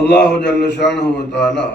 அல்லாஹு ஜல்ல ஷானஹு வ தஆலா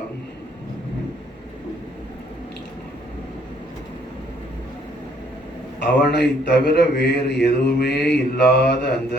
அவனை தவிர வேறு எதுவுமே இல்லாத அந்த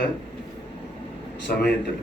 சமயத்தில்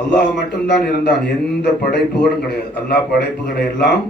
அல்லாஹ் மட்டும்தான் இருந்தான். எந்த படைப்புகளும் கிடையாது. அல்லாஹ் படைப்புகளை எல்லாம்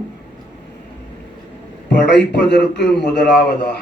படைப்பதற்கு முதலாவதாக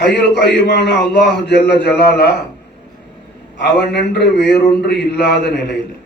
ஹய்யுல் கய்யூமான அல்லாஹ் ஜல்ல ஜலாலா அவனென்று வேறொன்று இல்லாத நிலையில்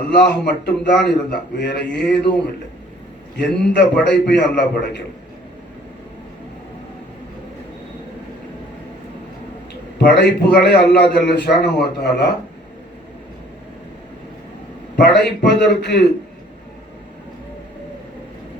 அல்லாஹ் மட்டும்தான் இருந்தான். வேற ஏதும் இல்லை. எந்த படைப்பையும் அல்லாஹ் படைக்கல. படைப்புகளை அல்லாஹ் ஜல்ல ஷானஹு வ தஆலா படைப்பதற்கு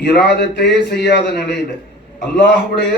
இராதத்தையே செய்யாத நிலையில் அல்லாஹ்வுடைய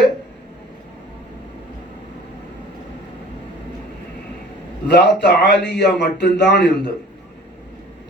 ذات ஆலியா மட்டும்தான் இருந்தது.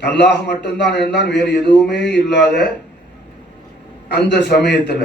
அல்லாஹ் மட்டும்தான் இருந்தான். வேறு எதுவுமே இல்லாத அந்த சமயத்தில்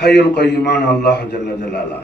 ஹய்யுல் கய்யூமான அல்லாஹ் ஜல்ல ஜலாலா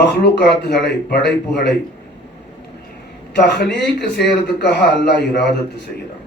மஹ்லூகாத்துகளை படைப்புகளை தஹ்லீக் செய்யறதுக்காக அல்லாஹ் இராதத்து செய்கிறான்.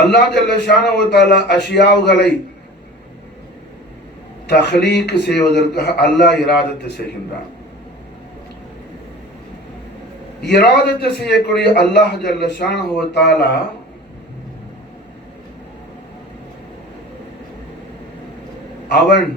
அல்லாஹ் ஜல்ல ஷானஹு வ தஆலா அஷ்யாவுகளை தஹ்லீக் செய்வதற்காக அல்லாஹ் இராதத்து செய்கின்றான். இராதத்து செய்யக்கூடிய அல்லாஹ் ஜல்ல ஷானஹு வ தஆலா அவன்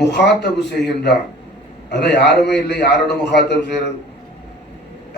முகாத்தபு செய்கின்றான். அதான் யாருமே இல்லை. யாரோட முகாத்தபு செய்யறது?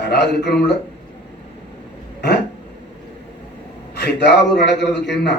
யாராவது இருக்கணும்ல. ஹிதாபு நடக்கிறதுக்கு என்ன?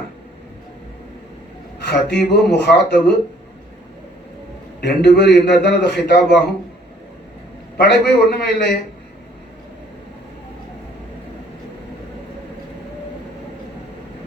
ஹதீபு முகாத்தபு ரெண்டு பேர் இருந்தால் தானே அது ஹிதாப் ஆகும். படைப்பே ஒண்ணுமே இல்லையே.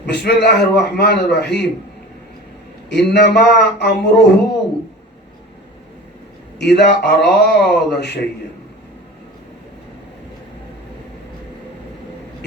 பிஸ்மில்லாஹிர் ரஹ்மானிர் ரஹீம். இன்னமா அம்ருஹு இதா அராத ஷையன்.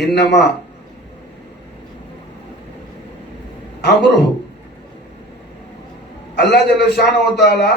இன்னமா அம்ருஹு அல்லாஹ் ஜல்ல ஷானஹு வ தஆலா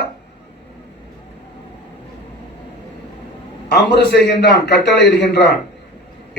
அம்ரு செய்கின்றான், கட்டளை இடுகின்றான்.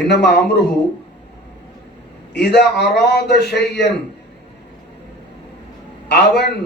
இன்னமா அம்ருஹு இதா அராத ஷையன். அவன்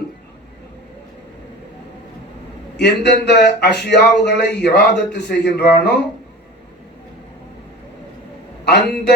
எந்தெந்த அஷ்யாவுகளை இராதத்து செய்கின்றானோ அந்த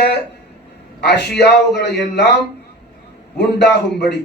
அஷ்யாவுகளை எல்லாம் உண்டாகும்படி.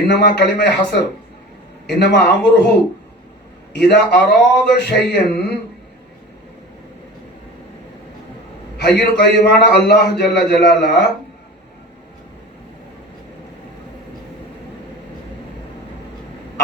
இன்னமா கலிமை ஹசர். இன்னமா அம்ருஹு இதா அராத ஷையன். ஹய்யுல் கய்யூமான அல்லாஹ் ஜல்ல ஜலாலா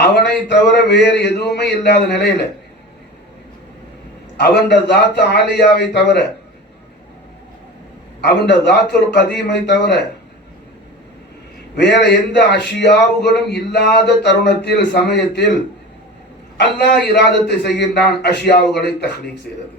அவனை தவிர வேறு எதுவுமே இல்லாத நிலையில அவன் தாத் ஆலியாவை தவிர அவன் தாத்துல் கதீமை தவிர வேற எந்த அஷ்யாவுகளும் இல்லாத தருணத்தில் சமயத்தில் அல்லாஹ் இராதத்தை செய்கின்றான். அஷ்யாவுகளை தஹ்லீக் செய்கிறது.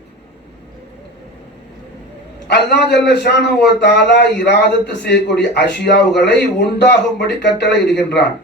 அல்லாஹ் ஜல்ல ஷானஹு வ தஆலா இராதத்து செய்யக்கூடிய அஷ்யாவுகளை உண்டாகும்படி கட்டளை இடுகின்றான்.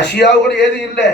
அஷ்யாவுகள் ஏது இல்லை.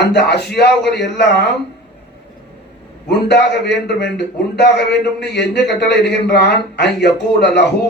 அந்த அஷ்யாவுகள் எல்லாம் உண்டாக வேண்டும் என்று உண்டாக வேண்டும் எங்க கட்டளை இடுகின்றான்? அன் யகூல லஹு.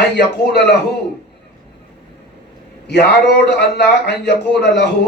அன் யகூல லஹு. யாரோடு அல்லாஹ் அன் யகூல லஹு.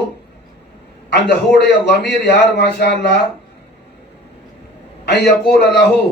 அந்த ஹூடைய ضمீர் யார்? மாஷா அல்லாஹ். அன் யகூல லஹு.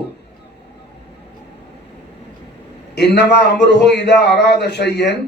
இன்னமா அம்ருஹு இதா அராத ஷையன்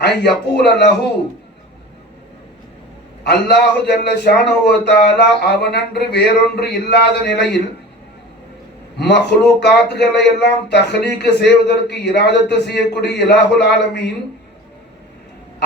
அன் யகூல லஹு. அல்லாஹு ஜல்ல ஷானஹு வ தஆலா அவனன்று வேறொன்று இல்லாத நிலையில் மஹ்லூகாத்துகளை எல்லாம் தஹ்லீக் செய்வதற்கு இராதத்து செய்யக்கூடிய இலாஹுல் ஆலமீன்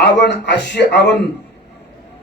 அவன்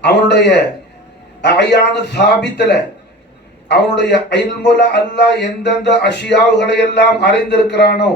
அவனுடைய அயானு சாபித்தல அவனுடைய இல்முல அல்லாஹ் எந்தெந்த அஷ்யாவுகளை எல்லாம் அறிந்திருக்கிறானோ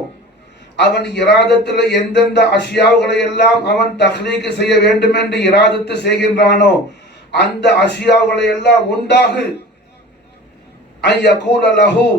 அவன் இராதத்தில் எந்தெந்த அஷ்யாவுகளை எல்லாம் அவன் தஹ்லீக் செய்ய வேண்டும் என்று இராதத்து செய்கின்றானோ அந்த அஷ்யாவுகளை எல்லாம் உண்டாகு அன் யகூல லஹு,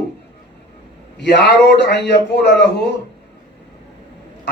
யாரோடு அன் யகூல லஹு,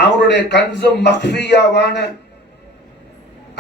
அவருடைய கன்சும் மக்ஃபியாவான,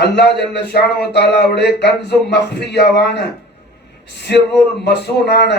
அல்லாஹ் ஜல்ல ஷானஹு வ தஆலாவுடைய கன்சும் மக்ஃபியாவான, சிர்ருல் மசூனான,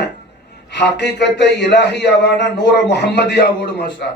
ஹகீகத்தை இலாஹியாவான நூர முஹம்மதியாவோடு மாஷா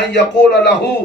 அன் யகூல லஹு,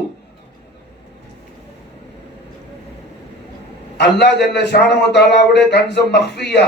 அல்லாஹ் ஜல்ல ஷானஹு வ தஆலாவுடைய கன்சும் மக்ஃபியா,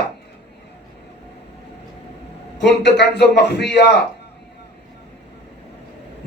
குன்து கன்சும் மக்ஃபியா,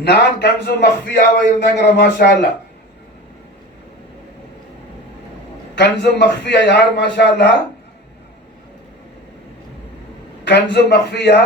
நான் கன்சும் மக்ஃபியாவா இருந்தாங்கிற மாஷா அல்லாஹ். கன்சும் மக்ஃபியா யார் மாஷா அல்லாஹ்? கன்சும் மக்ஃபியா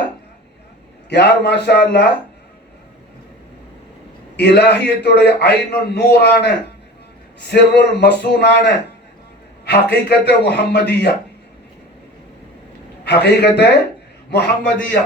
யார் மாஷா அல்லாஹ்? இலாஹியத்துடைய ஐனு நூறான, சிர்ருல் மசூனான, ஹகீகத் முஹம்மதியா, ஹகீகத் முஹம்மதியா.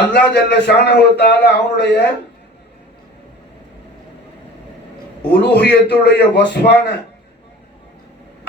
அல்லாஹ் ஜல்ல ஷானஹு வ தஆலா அவனுடைய உலூஹியத்துடைய வஸ்வான,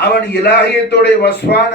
அவன் இலாஹியத்துடைய வஸ்வான,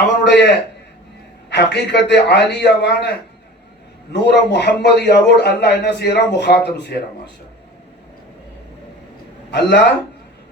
அவனுடைய ஹகீகத் ஆலியாவான நூர முஹம்மதியாவோடு அல்லாஹ் என்ன செய்யறான்? முகாத்தப் செய்யறான் மாஷா. அல்லாஹ்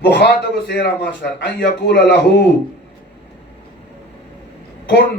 முகாத்தப் செய்யறான் மாஷா. அன் யகூல லஹு குன்,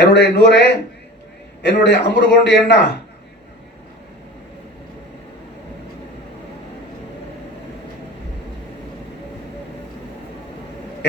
என்னுடைய நூரே, என்னுடைய அம்ரு கொண்டு என்ன,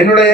என்னுடைய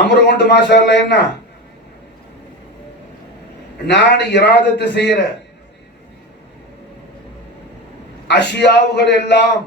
அம்ரு கொண்டு மாஷா அல்லாஹ் என்ன, நான் இராதத்து செய்யற அஷியாவுகள் எல்லாம்,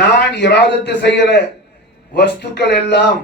நான் இராதத்து செய்யற வஸ்துக்கள் எல்லாம்,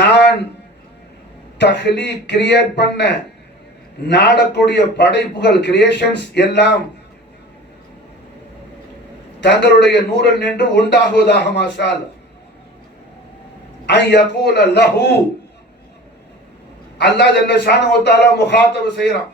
நான் தஹ்லீக் கிரியேட் பண்ண நாடக்கூடிய படைப்புகள் கிரியேஷன்ஸ் எல்லாம் தங்களுடைய நூறல் நின்று உண்டாகுவதாக மாஷா அல்லாஹ். அன் யகூல லஹு, அல்லாஹ் ஜல்ல ஷானஹு வ தஆலா முகாத்தப் செய்யறான்.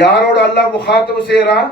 யாரோடு அல்லாஹ் முகாத்தப் செய்யறான்?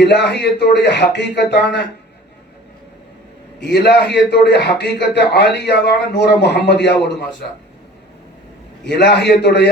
இலாஹியத்துடைய ஹகீகத்தான, இலாஹியத்துடைய ஹகீகத் ஆலியாவான நூர முஹம்மதியாவோடு மாஷா. இலாஹியத்துடைய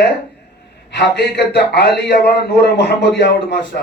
ஹகீகத் ஆலியாவான நூர முஹம்மதியாவோடு மாஷா.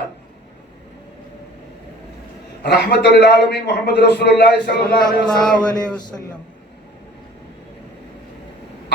ரஹ்மத்துல் லில் ஆலமீன் முஹம்மது ரசூலுல்லாஹி ஸல்லல்லாஹு அலைஹி வஸல்லம்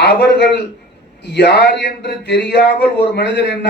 அவர்கள் யார் என்று தெரியாமல் ஒரு மனிதர் என்ன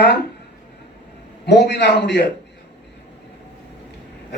மூமினாக முடியாது.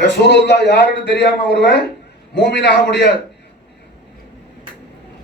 ரசூலுல்லாஹ் யாருன்னு தெரியாம ஒருவன் மூமினாக முடியாது.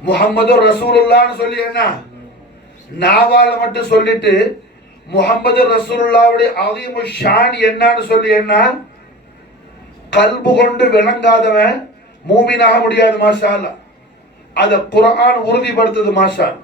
முஹம்மது ரசூலுல்லாஹ்னு சொல்லி என்ன நாவால மட்டும் சொல்லிட்டு முஹம்மது ரசூலுல்லாஹ்வுடைய அஸீமு ஷான் என்னன்னு சொல்லி என்ன கல்பு கொண்டு விளங்காதவன் மூமினாக முடியாது மாஷா அல்லாஹ். அத குர்ஆன் உறுதிப்படுத்துது மாஷா அல்லாஹ்.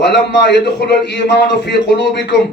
வலம்மா யதுகுலுல் ஈமானு ஃபீ குலூபிக்கும்,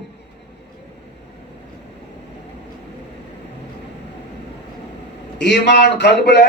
ஈமான் கல்புல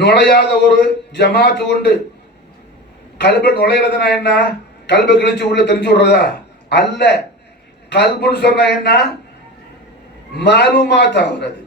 நுழையாத ஒரு ஜமாத் உண்டு. கல்பு நுழையிறதுனா என்ன? கல்பு கிழிச்சு உள்ள தெரிஞ்சு விடுறதா அல்ல. கல்புன்னு சொன்னா என்ன? மாலூமாத் ஆகுறது,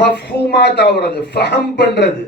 மஃஹூமாத் ஆகுறது, ஃபஹம் பண்றது.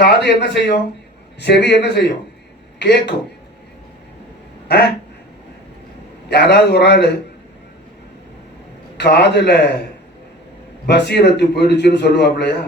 காது என்ன செய்யும்? செவி என்ன செய்யும்? கேட்கும். யாராவது ஒரு ஆளு காதுல பசீரத்து போயிடுச்சுன்னு சொல்லுவாப்லையா?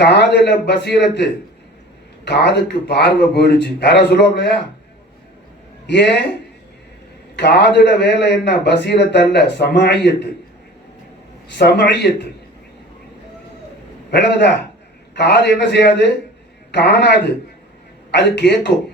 காதுல பசீரத்து, காதுக்கு பார்வை போயிடுச்சு யாராவது சொல்லுவாப்லையா? ஏன்? காதுல வேலை என்ன? பசீரத் அல்ல, சமாயத்து. சமாயத்து விளங்குதா? காது என்ன செய்யாது? காணாது, அது கேட்கும்.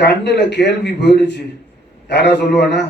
கண்ணுல கேள்வி போயிடுச்சு யாரா சொல்லுவானா?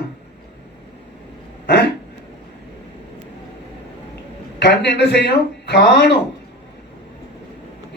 கண் என்ன செய்யும்? காணும்,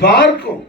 பார்க்கும்,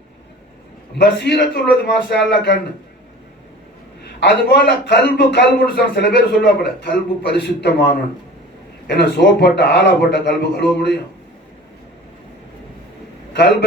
பசீரத் உள்ளது மாஷா அல்லாஹ் கண்ணு. அதுபோல கல்பு, கல்புன்னு சில பேர் சொல்லுவாப்பட கல்பு பரிசுத்தமான என்ன சோப்பட்ட ஆலா போட்ட கல்பு கழுவ முடியும்? கல்ப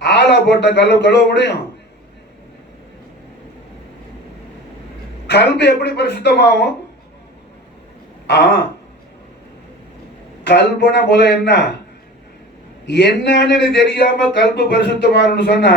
ஆளா போட்ட கழுவ முடியும்? கல்பு எப்படி பரிசுத்தமாகும்? கல்புனா முத என்னன்னு தெரியாம கல்பு பரிசுத்தமாகணும்னு சொன்னா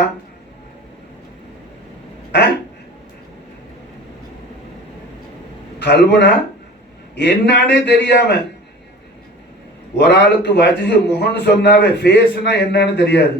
கல்புனா என்னன்னே தெரியாம ஒரு ஆளுக்கு வஜ்ஹு முகம்னு சொன்னாவே ஃபேஸ்னா என்னன்னு தெரியாது.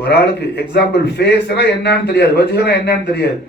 ஒரு ஆளுக்கு எக்ஸாம்பிள் ஃபேஸ்னா என்னன்னு தெரியாது, வஜ்ஹுனா என்னன்னு தெரியாது.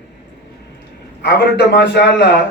அவர்கிட்ட மாஷா அல்லாஹ்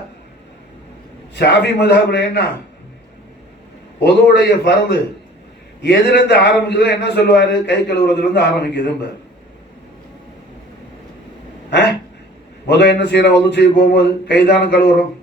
ஷாஃபி மذஹப்ல என்ன ஒதுவுடைய ஃபர்து எதிலிருந்து ஆரம்பிக்குதோ என்ன சொல்லுவாரு? கை கழுவுறதுலேருந்து ஆரம்பிக்குதும்பார். முதல் என்ன செய்யறோம்? ஒது செய்ய போகும்போது கைதான கழுவுறோம்,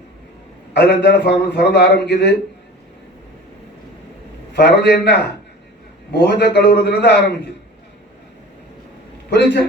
அதுல இருந்தாலும் ஃபர்து ஆரம்பிக்குது. ஃபர்து என்ன? முகத்தை கழுவுறதுலேருந்து ஆரம்பிக்குது. புரியுச்சா?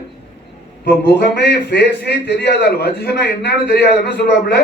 இப்போ முகமே ஃபேஸே தெரியாதால் வஜ்ஹுனா என்னன்னு தெரியாதுன்னு சொல்லுவாப்புல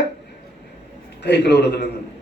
கை கழுவுறதுலேருந்து.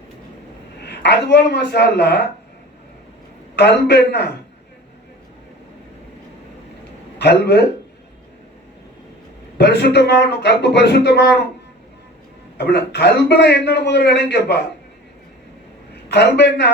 அதுபோல மாஷா அல்லாஹ் கல்பு என்ன? கல்பு பரிசுத்தமாகணும், கல்பு பரிசுத்தமாகணும் அப்படின்னா கல்புனா என்னன்னு முதல்ல விளங்கிப்பா. கல்பு என்ன?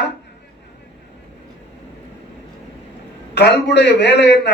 கல்புடைய வேலை என்ன?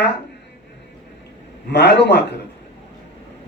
மாலுமாக்குறது,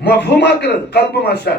மஃபூமாக்குறது. கல்பு மாஷா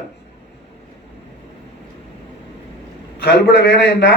கல்புட வேலை என்ன?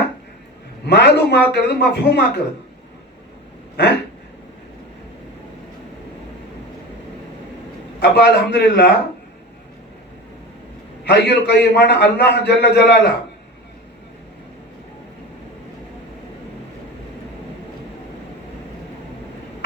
மாலுமாக்குறது, மஃபூமாக்குறது. அப்ப அல்ஹம்துலில்லாஹ் ஹய்யுல் கய்யூமான அல்லாஹ் ஜல்ல ஜலாலா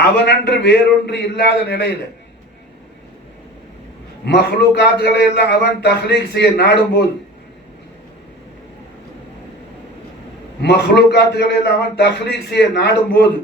அவனன்று வேறொன்று இல்லாத நிலையில மஹ்லூகாத்களை எல்லாம் அவன் தஹ்லீக் செய்ய நாடும் போது, மஹ்லூகாத்களை எல்லாம் அவன் தஹ்லீக் செய்ய நாடும் போது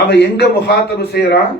அவன் எங்க முகாத்தபு செய்யறான்?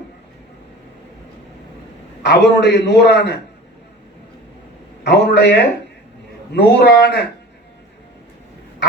அவனுடைய நூறான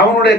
அவனுடைய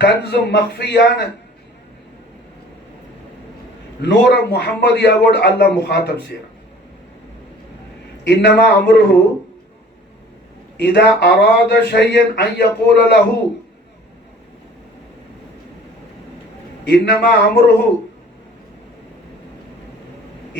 கன்சும் மக்ஃபியான நூற முஹம்மதியாவோடு அல்லாஹ் முகாத்தப் செய்யறான். இன்னமா அம்ருஹு இதா அராத ஷையன் அன் யகூல லஹு, இன்னமா அம்ருஹு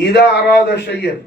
இதா அராத ஷையன்.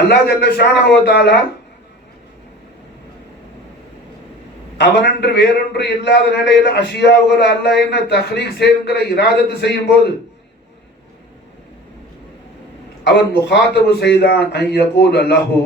அல்லாஹ் ஜல்ல ஷானஹு வ தஆலா அவனன்று வேறொன்று இல்லாத நிலையில் அஷியாவுகளை அல்லாஹ் என்ன தஹ்லீக் செய்கிற இராதத்து செய்யும் போது அவன் முகாத்தபு செய்தான் அன் யகூல லஹு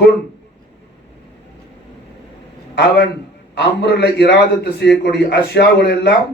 குன். அவன் அம்ருல இராதத்து செய்யக்கூடிய அஷ்யாவுகள் எல்லாம்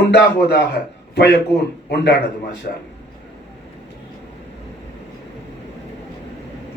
உண்டாகுவதாக ஃபயகூன் உண்டானது. மாஷா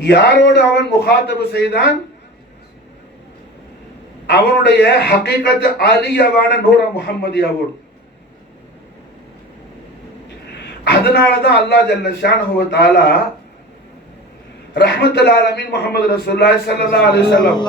யாரோடு அவன் முகாத்தபு செய்தான்? அவனுடைய ஹகீகத் ஆலியாவான நூற முஹம்மதியாவோடு. அதனாலதான் அல்லாஹ் ஜல்ல ஷானஹு வ தஆலா ரஹ்மத்துல் ஆலமீன் முஹம்மது ரசூலுல்லாஹி ஸல்லல்லாஹு அலைஹி வஸல்லம்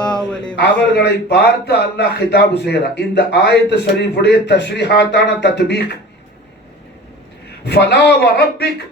அவர்களை பார்த்து அல்லாஹ் கிதாப் செய்கிறார். இந்த ஆயத் ஷரீஃபுடைய தஷ்ரீஹாத்தான தத்பீக் ஃபலா வ ரப்பிக்,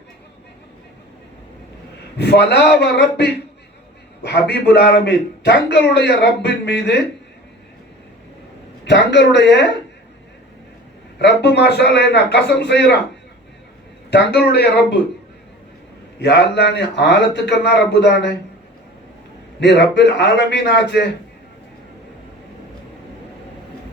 ஃபலா வ ரப்பிக் ஹபீபுல் ஆலமீன் தங்களுடைய ரப்பின் மீது, தங்களுடைய ரப்பு மாஷா அல்லாஹ் என்ன கஸம் செய்றான். தங்களுடைய ரப்பு யா அல்லாஹ், நீ ஆலத்துக்கெல்லாம் ரப்பு தானே, நீ ரப்பில் ஆலமீன் ஆச்சே,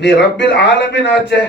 நீ ரப்பில் ஆலமீன் ஆச்சே.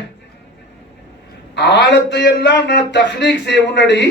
ஆலத்தை எல்லாம் நான் தஹ்லீக் செய்ய முன்னாடி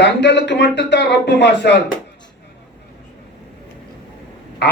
தங்களுக்கு மட்டும்தான் ரப்பு மாஷா அல்லாஹ்.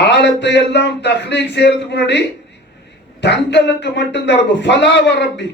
ஆலத்தை எல்லாம் தஹ்லீக் செய்யறதுக்கு முன்னாடி தங்களுக்கு மட்டும்தான் ரப்பு. ஃபலா வ ரப்பி,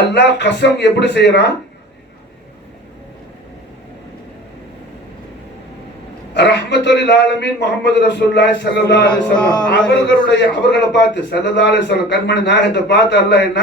அல்லாஹ் கஸம் எப்படி செய்யறான்? ரஹ்மத்துல் ஆலமீன் முஹம்மது ரசூலுல்லாஹி ஸல்லல்லாஹு அலைஹி வஸல்லம் அவர்களை பார்த்து ஸல்லல்லாஹு அலைஹி வஸல்லம் கண்மணி நாயகத்தை பார்த்து அல்லாஹ் என்ன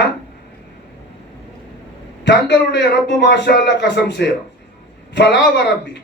தங்களுடைய ரப்பு மாஷா அல்லாஹ் கசம் செய்யறோம். ஃபலா வ ரப்பி,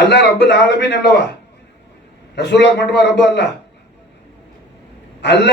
அல்லாஹ் ரப்புல் ஆலமீன் அல்லவா? ரசூலுல்லாஹ் மட்டுமா ரப்பு? அல்லாஹ் அல்ல.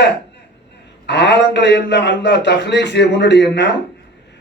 ஆலங்களை எல்லாம் அல்லாஹ் தக்லீக் செய்ய முன்னாடி என்ன,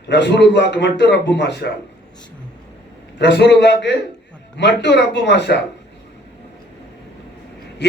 ரசூலுல்லாஹ்க்கு மட்டும் ரப்பு மாஷா அல்லாஹ், ரசூலுல்லாஹ்க்கு மட்டும் ரப்பு மாஷா அல்லாஹ்.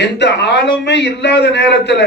எந்த ஆளுமே இல்லாத நேரத்தில்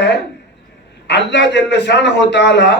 அல்லாஹ் ஜல்ல ஷானஹு தஆலா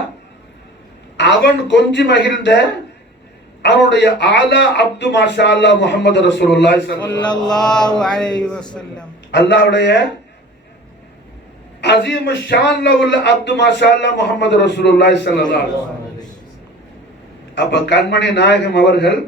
அவன் கொஞ்சம் மகிழ்ந்த அவனுடைய ஆலா அப்து மாஷா அல்லாஹ் முஹம்மது ரசூலுல்லாஹி ஸல்லல்லாஹு அலைஹி வஸல்லம், அல்லாஹ்வுடைய அஸீம் ஷான்ல உள்ள அப்து மாஷா அல்லாஹ் முஹம்மது ரசூலுல்லாஹி ஸல்லல்லாஹு அலைஹி வஸல்லம். அப்ப கண்மணி நாயகம் அவர்கள்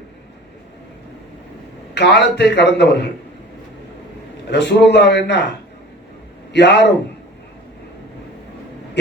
காலத்தை கடந்தவர்கள். ரசூலுல்லாஹ் என்ன யாரும்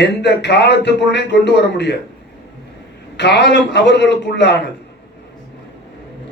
எந்த காலத்துக்குள்ளே கொண்டு வர முடியாது. காலம் அவர்களுக்கு உள்ளானது,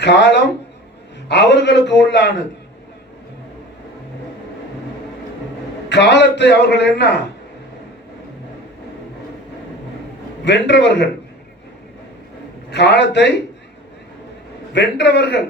காலம் அவர்களுக்கு உள்ளானது. காலத்தை அவர்கள் என்ன வென்றவர்கள், காலத்தை வென்றவர்கள்.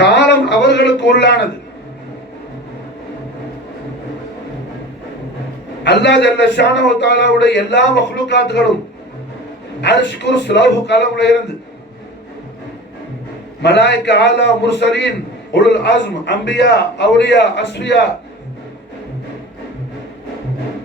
காலம் அவர்களுக்கு உள்ளானது. அல்லாஹ் ஜல்ல ஷானஹு தஆலாவுடைய எல்லா மக்லூகாத்துகளும் அர்ஷ் குர்ஸ் லவ்ஹ் கலம்ல இருந்து மலாயிகா ஆலா முர்சலீன் உலுல் அஸ்ம் அன்பியா அவுலியா அஸ்ஃபியா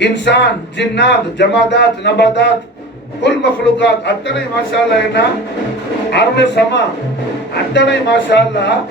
இன்சான் ஜின்னாத் ஜமாதாத் நபாதாத் குல் மக்லூகாத் அத்தனை மாஷா அல்லாஹ் என்ன அருள் சமா அத்தனை மாஷா அல்லாஹ்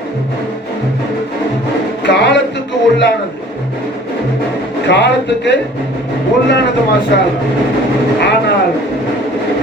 காலத்துக்கு உள்ளானது, காலத்துக்கு உள்ளானது மாஷா அல்லாஹ். ஆனால்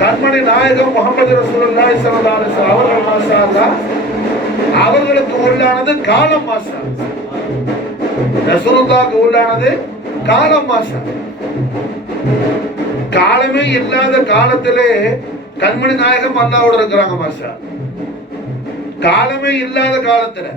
கண்மணி நாயகம் முஹம்மது ரசூலுல்லாஹி ஸல்லல்லாஹு அலைஹி வஸல்லம் அவர்கள் மாஷா அல்லாஹ் அவர்களுக்கு உள்ளானது காலம் மாஷா அல்லாஹ். ரசூலுல்லாஹ்க்கு உள்ளானது காலம் மாஷா அல்லாஹ். காலமே இல்லாத காலத்திலே கண்மணி நாயகம் அல்லாஹ்வோட இருக்கிறாங்க மாஷா அல்லாஹ். காலமே இல்லாத காலத்துல,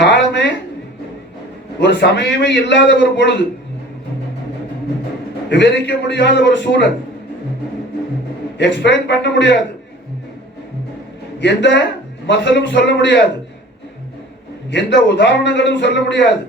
காலமே ஒரு சமயமே இல்லாத ஒரு பொழுது, விவரிக்க முடியாத ஒரு சூழல், எக்ஸ்பிளைன் பண்ண முடியாது, எந்த மசலும் சொல்ல முடியாது, எந்த உதாரணங்களும் சொல்ல முடியாது.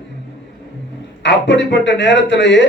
அப்படிப்பட்ட நேரத்திலேயே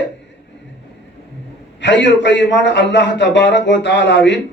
ஹய்யுல் கய்யூமான அல்லாஹ் தபாரக் வ தஆலாவின்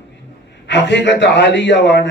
ஹகீகத் ஆலியாவான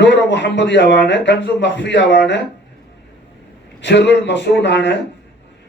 நூர முஹம்மதியாவான கன்சு மக்ஃபியாவான சிர்ருல் மசூனான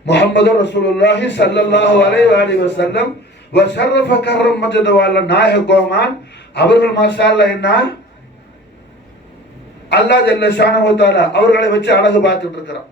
முஹம்மது ரசூலுல்லாஹி ஸல்லல்லாஹு அலைஹி வஸல்லம் வ ஷர்ரஃப கர்ரம் மஜத வல்ல நாயக கோமான் அவர்கள் மாஷா அல்லாஹ் என்ன அல்லாஹ் ஜல்ல ஷானஹு தஆலா அவர்களை வச்சு அழகு பார்த்துட்டு இருக்கிறான்.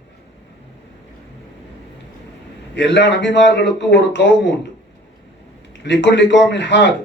எல்லா நபிமார்களுக்கும் ஒரு கௌம் உண்டு, லிக்குல்லி கௌமின் ஹாத்,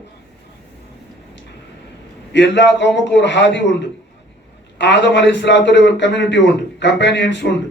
எல்லா கௌமுக்கும் ஒரு ஹாதி உண்டு. ஆதம் அலைஹிஸ்ஸலாத்துடைய ஒரு கம்யூனிட்டி உண்டு, கம்பேனியன்ஸ் உண்டு.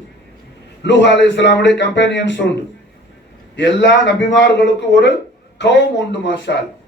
நூஹ் அலைஹிஸ்ஸலாமுடைய கம்பேனியன்ஸ் உண்டு. எல்லா நபிமார்களுக்கும் ஒரு கௌம் உண்டு மாஷா அல்லாஹ்.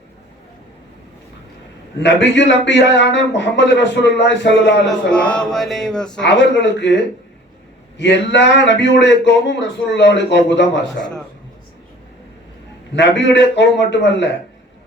நபியுல் அன்பியாயான முஹம்மது ரசூலுல்லாஹி ஸல்லல்லாஹு அலைஹி வஸல்லம் அவர்களுக்கு எல்லா நபியுடைய கௌமும் ரசூலுல்லாஹுடைய கௌம் தான் மாஷா அல்லாஹ். நபியுடைய கௌம் மட்டுமல்ல,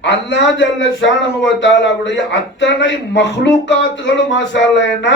அல்லாஹ் ஜல்ல ஷானஹு வ தஆலாவுடைய அத்தனை மக்லூகாத்துகளும் மாஷா அல்லாஹ் என்ன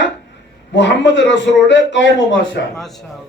முஹம்மது ரசூலுடைய கௌம் மாஷா அல்லாஹ்.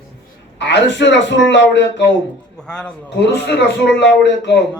அர்ஷ் ரசூலுல்லாஹுடைய கௌம், குர்ஸ் ரசூலுல்லாஹுடைய கௌம்,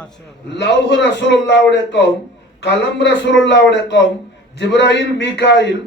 லவ்ஹ் ரசூலுல்லாஹுடைய கௌம், கலம் ரசூலுல்லாஹுடைய கௌம், ஜிப்ராயில் மீகாயில்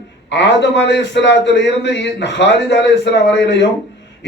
ஆதம் அலைஹிஸ்ஸலாத்துல இருந்து ஹாலித் அலைஹிஸ்ஸலாம் வரையிலையும்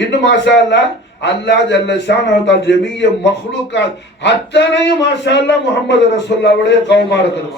இன்னும் மாஷா அல்லாஹ் அல்லாஹ் ஜல்ல ஷானஹு வ தஆலா ஜமீய மக்லூகாத் அத்தனையும் மாஷா அல்லாஹ் முஹம்மது ரசூலுல்லாஹுடைய கௌமா இருக்குது.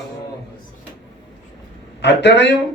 அத்தனையும்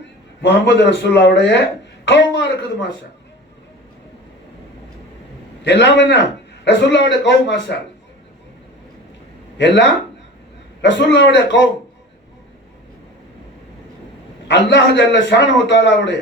முஹம்மது ரசூலுல்லாஹுடைய கௌமா இருக்குது மாஷா. எல்லாம் என்ன ரசூலுல்லாஹுடைய கௌம் மாஷா அல்லாஹ். எல்லாம் ரசூலுல்லாஹுடைய கௌம். அல்லாஹ் ஜல்ல ஷானஹு வ தஆலாவுடைய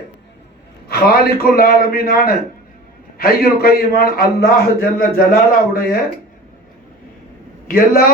காலிகுல் ஆலமீனான ஹய்யுல் கய்யூமான அல்லாஹ் ஜல்ல ஜலாலாவுடைய எல்லா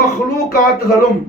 மக்லூகாத்துகளும்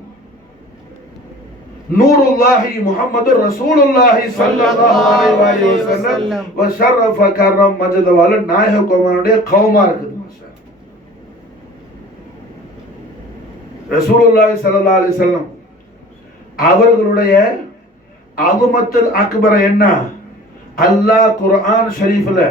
நூருல்லாஹி முஹம்மது ரசூலுல்லாஹி ஸல்லல்லாஹு அலைஹி வஸல்லம் வ ஷர்ரஃப கர்ரம் மஜத வல நாயக கோமானுடைய கௌமா இருக்குது. ரசூலுல்லாஹி ஸல்லல்லாஹு அலைஹி வஸல்லம் அவர்களுடைய அலுமத்துல் அக்பர் என்ன? அல்லாஹ் குர்ஆன் ஷரீஃபில்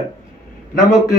நமக்கு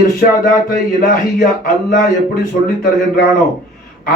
இர்ஷாதாத்தை இலாஹியா அல்லாஹ் எப்படி சொல்லி தருகின்றானோ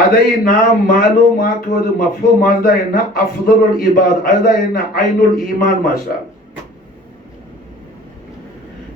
அதை நாம் மாலூமாக்குவது மஃபூம். அதுதான் என்ன? அஃதலுல் இபாத். அதுதான் என்ன? ஐனுல் ஈமான். மாஷா.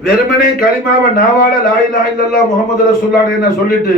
வெறுமனே கலிமாவை நாவால லா இலாஹ இல்லல்லாஹ் முஹம்மது ரசூலுல்லாஹ் என்ன சொல்லிட்டு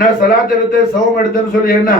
நான் சலாத் எடுத்தேன் சௌம் எடுத்தேன்னு சொல்லி என்ன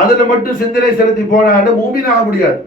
அதுல மட்டும் சிந்தனை செலுத்தி போனாலும் மூமினாக முடியாது.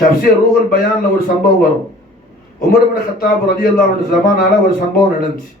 தஃப்சீர் ரூஹுல் பயான்ல ஒரு சம்பவம் வரும். உமர் இப்னு கத்தாப் ரலியல்லாஹு அன்ஹு ஜமானால ஒரு சம்பவம் நடந்துச்சு.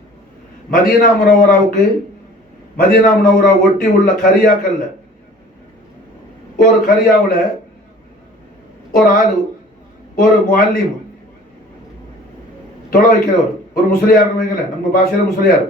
மதீனா முனவ்வரா ஒட்டி உள்ள கரியாக்கல்ல ஒரு கரியாவில் ஒரு ஆளு ஒரு முஅல்லிம் தொலை வைக்கிறவர் ஒரு முஸ்லியார் வைக்கல, நம்ம பாஷையில முஸ்லியார்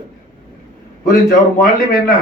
புரிஞ்சு. அவர் முஅல்லிம் என்ன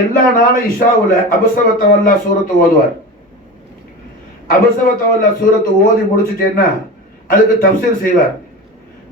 எல்லா நாளும் இஷாவுல அபஸவத்தவல்லா சூரத்தை ஓதுவார். அபஸவத்தவல்லா சூரத்தை ஓதி முடிச்சுட்டு என்ன அதுக்கு தஃப்சீர் செய்வார்.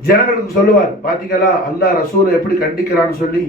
ஜனங்களுக்கு சொல்லுவார், பாத்தீங்களா அல்லாஹ் ரசூலை எப்படி கண்டிக்கிறான்னு சொல்லி,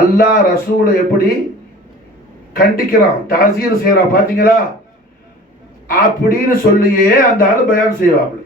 அல்லாஹ் ரசூலை எப்படி கண்டிக்கிறான், தாசீர் செய்யறான் பாத்தீங்களா அப்படின்னு சொல்லியே அந்த ஆளு பயான் செய்வாங்க.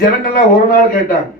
ஜனங்கள்லாம் ஒரு நாள் கேட்டாங்க,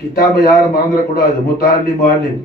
கிதாபை யாரும் மறந்துடக்கூடாது, முத்தாலிம்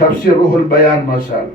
தஃப்சீர் ரூஹுல் பயான் மாஷால்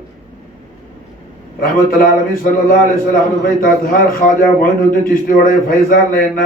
ரஹ்மத்துல்லாஹி அலைஹி ஸல்லல்லாஹு அலைஹி வஸல்லம் பை தத்ஹார் खाजा மொயினுddin சிஷ்தியோட ஃபைசான்ல என்ன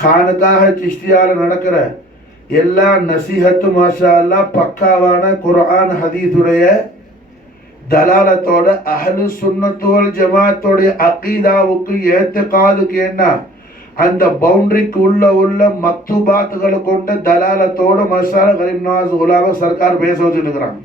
खानकाह சிஷ்தியால நடக்கிற எல்லா நசீஹத்து மாஷா அல்லாஹ் பக்காவான குர்ஆன் ஹதீஸுடைய தலாலத்தோட அஹ்லு சுன்னத் வல் ஜமாஅத்தோட அகீதாவுக்கு ஏத்திகாதுக்கு என்ன அந்த பவுண்டரிக்கு உள்ள மக்துபாத்துகளை கொண்ட தலாலத்தோட மசாலா கரீம் நவாஸ் குலாப சர்க்கார் பேச வச்சுருக்கிறாங்க.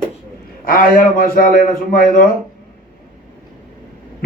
ஆயா மசாலா என்ன சும்மா ஏதோ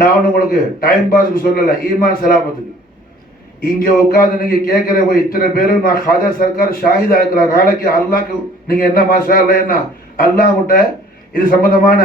நான் உங்களுக்கு டைம் பாஸ்க்கு சொல்லலை, ஈமான் சலாமத்துக்கு. இங்கே உட்காந்து நீங்க கேட்கிற இத்தனை பேரும் நான் காஜா சர்க்கார் ஷாஹிதா இருக்கிற நாளைக்கு அல்லாஹ்க்கு நீங்க என்ன மாஷா அல்லா என்ன அல்லாஹ் கிட்ட இது சம்பந்தமான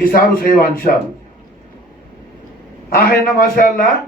ஹிசாபு செய்வான் இன்ஷா அல்லாஹ். ஆக என்ன மாஷா அல்லாஹ்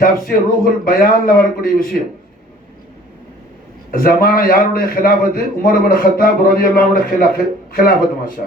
தஃப்சீர் ரூஹுல் பயான்ல வரக்கூடிய விஷயம். ஜமானா யாருடைய கிலாஃபத்து? உமர் இப்னு கத்தாப் ரலியல்லாஹு அன்ஹு கிலாஃபத்து மாஷா.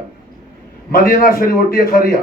மதீனா சரி ஒட்டிய கரியா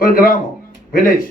ஒரு கிராமம் வில்லேஜ்.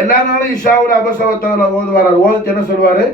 எல்லா நாளும் இஷாவுல அபஸவத்தவல ஓதுவார். ஓதுச்சு என்ன சொல்வாரு?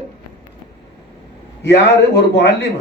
யாரு? ஒரு முஅல்லிம்.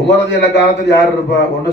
உமர் ரலியல்லாஹு காலத்தில் யார் இருப்பா? ஒன்று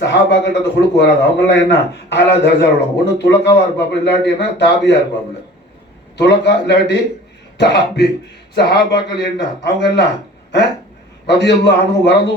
சஹாபாக்கள் அந்த குழுக்கு வராது. அவங்கெல்லாம் என்ன ஆலா தர்ஜா உள்ளவங்க. ஒன்று துலக்காவா இருப்பாப்புல, இல்லாட்டி என்ன தாபியா இருப்பாப்புல. துலக்கா இல்லாட்டி தாபி. சஹாபாக்கள் என்ன அவங்க எல்லாம் ரலியல்லாஹு அன்ஹு வரது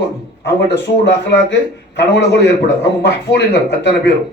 அவங்கள்ட்ட சூழ் அஹ்லாக்கு கனவுல கூட ஏற்படாது. அவங்க மஹ்ஃபூலின்கள் அத்தனை பேரும்.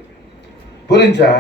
புரிஞ்சா?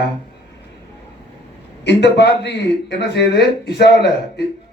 இந்த பார்ட்டி என்ன செய்யுது? இஷாவில்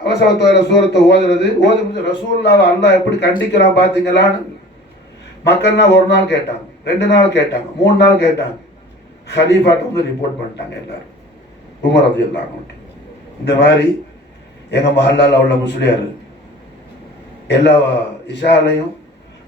அவசரத்தோட சூரத்தை ஓதுறது. ஓதி முடிஞ்சு ரசூலுல்லாஹ் அல்லாஹ் எப்படி கண்டிக்கிறான் பார்த்தீங்களான்னு மக்கள்லாம் ஒரு நாள் கேட்டாங்க, 2 நாள் கேட்டாங்க, 3 நாள் கேட்டாங்க. ஹலீஃபாட்ட வந்து ரிப்போர்ட் பண்ணிட்டாங்க எல்லாரும். உமர் ரலியல்லாஹு அன்ஹு இந்த மாதிரி எங்கள் மஹல்லாவில் உள்ள முஸ்லியார் எல்லா இஷாலையும்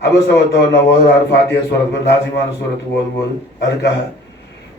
அபஸவத்தவல்லா ஓதுவார். ஃபாத்தியா சூரத்து லாசிமான சூரத்துக்கு ஓதும்போது அதுக்காக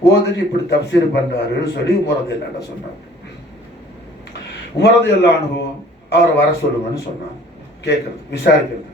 ஓதுட்டு இப்படி தஃப்சீர் பண்றாருன்னு சொல்லி உமர் ரலியல்லாஹு அன்ஹு சொன்னாங்க. உமர் ரலியல்லாஹு அன்ஹு அவரை வர சொல்லுங்கன்னு சொன்னாங்க. கேட்கறது, விசாரிக்கிறது.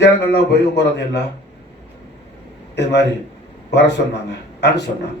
ஜனங்கள்லாம் போய் உமர் ரலியல்லாஹு இது மாதிரி வர சொன்னாங்க அனு சொன்னாங்க.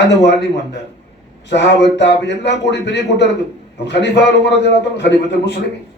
அந்த முஅல்லிம் வந்தார். சஹாபத் தாபி எல்லாம் கூடி பெரிய கூட்டம் இருக்கு. கலீஃபா உமர் ரலியல்லாஹு அன்ஹு கலீஃபத்துல் முஸ்லிமீன்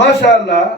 மாஷா அல்லாஹ்.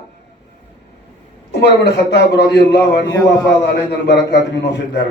உமர் இப்னு கத்தாப் ரலியல்லாஹு அன்ஹு வஃபாத அலைஹில் பரக்காத் மின் வஃபித் தார்.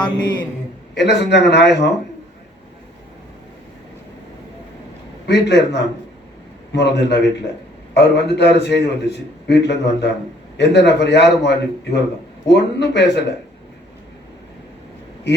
ஆமீன். என்ன செஞ்சாங்க? நாயகம் வீட்டில் இருந்தாங்க. உமர் ரலியல்லாஹு வீட்டில் அவர் வந்துட்டாரு. செய்தி வந்துச்சு, வீட்டில் இருந்து வந்தாங்க. எந்த நபர்? யாரு? முஅல்லிம். இவர் தான். ஒன்றும் பேசலை.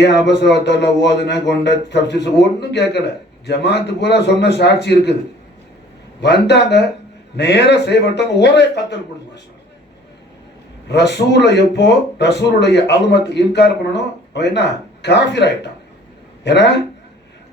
ஏன் அபஸவத்தவல்லா ஓதுன கொண்ட தஃப்சீர் ஒன்றும் கேட்கல. ஜமாத்து பூரா சொன்ன சாட்சி இருக்குது. வந்தாங்க, நேராக செய்யப்பட்டவங்க ஒரே கத்தல் கொடுத்து ரசூலை எப்போ ரசூலுடைய அலுமத்தை இன்கார் பண்ணணும். அவன் என்ன காஃபிர் ஆயிட்டான். ஏன்னா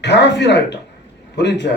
காஃபிர் ஆயிட்டான். புரிஞ்சா?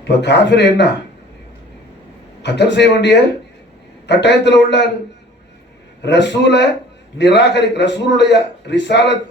இப்ப காஃபிர் என்ன கத்தல் செய்ய வேண்டிய கட்டாயத்தில் உள்ளார். ரசூலை ரசூலுடைய ரிசாலத்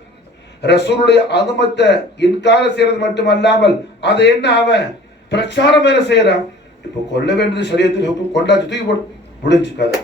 ரசூலுடைய அனுமத்தை இன்கார செய்யறது மட்டுமல்லாமல் அதை என்ன அவன் பிரச்சாரம் வேற செய்யறான். இப்போ கொல்ல வேண்டியது சரியத்தில் கொண்டாச்சு, தூக்கி போடு. முடிஞ்சு கதை.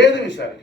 ஏதும் விசாரிக்க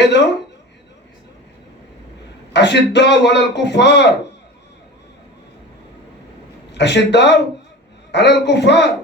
ஏதும் அஷித்தா வலல் குஃபார், அஷித்தா அலல் குஃபார்.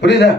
புரியுதா?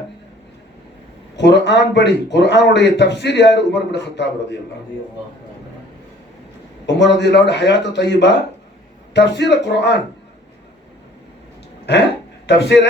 குர்ஆன் படி. குர்ஆனுடைய தஃப்சீர் யாரு? உமர் இப்னு கத்தாப் ரலியல்லாஹு அன்ஹு. உமர் ரலியல்லாஹு அன்ஹு ஹயாத் தய்யிபா தஃப்சீர் குர்ஆன், தஃப்சீர்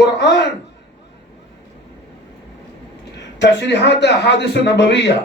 குர்ஆன், தஷ்ரீஹாத் அஹாதீஸ் நபவியா.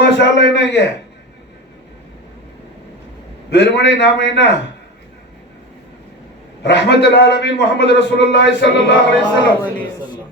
மாஷா அல்லாஹ். என்னங்க வெறுமனே நாம என்ன ரஹ்மத்துல் ஆலமீன் முஹம்மது ரசூலுல்லாஹி ஸல்லல்லாஹு அலைஹி வஸல்லம்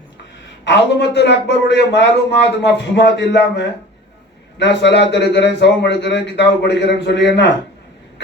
அஸமத்துல் அக்பருடைய மாலூமாத் மஃஹூமாத் இல்லாம நான் ஸலாத் எடுக்கிறேன், சௌம் எடுக்கிறேன், கிதாப் படிக்கிறேன்னு சொல்லி என்ன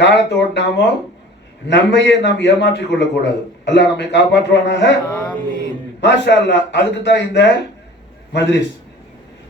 காலத்தை ஓட்டினாமோ நம்மையே நாம் ஏமாற்றிக் கொள்ளக்கூடாது. அல்லாஹ் நம்மை காப்பாற்றுவானாக. மாஷா அல்லாஹ். அதுக்கு தான் இந்த மஜ்லிஸ்.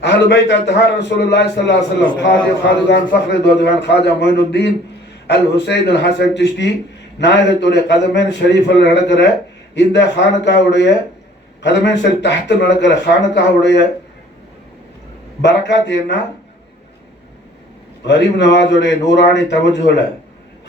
அஹ்லுல் பைத் அத்ஹார் ரசூலுல்லாஹி ஸல்லல்லாஹு அலைஹி வஸல்லம் காஜி காதுகான் ஃபக்ர் தோதுகான் காஜா மொயினுத்தீன் அல் ஹுசைன் அல் ஹசன் சிஷ்டி நாயகத்துடைய கதமேன் ஷரீஃபில் நடக்கிற இந்த ஹானகாவுடைய கதமேன் ஷரீஃப் தஹ்த் நடக்கிற ஹானகாவுடைய பரக்காத் என்ன? கரீப் நவாஜுடைய நூரானி தவஜ்ஜுல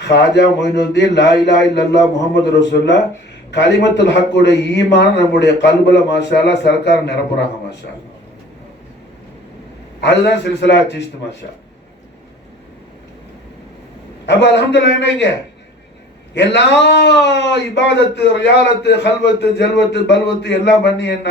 खाजा मोइनुद्दीन ला इलाहा इल्लल्लाह முஹம்மது ரசூலுல்லாஹ் கலிமத்துல் ஹக்குடைய ஈமான் நம்முடைய கல்புல மாஷாஅல்லா சர்க்கார் நிரப்புறாங்க. மாஷாஅல்லா. அதுதான் சில்சிலா சிஷ்த். மாஷா. அப்ப அல்ஹம்துலில்லாஹ். என்னங்க எல்லா இபாதத்து ரியாலத்து ஹல்வத்து ஜல்வத்து பல்வத்து எல்லாம் பண்ணி என்ன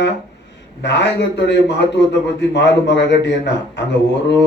நாயகத்துடைய மகத்துவத்தை பத்தி மாலுமாக கட்டி என்ன அங்க ஒரு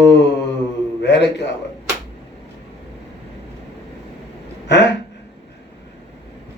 வேலைக்கு ஆவார்.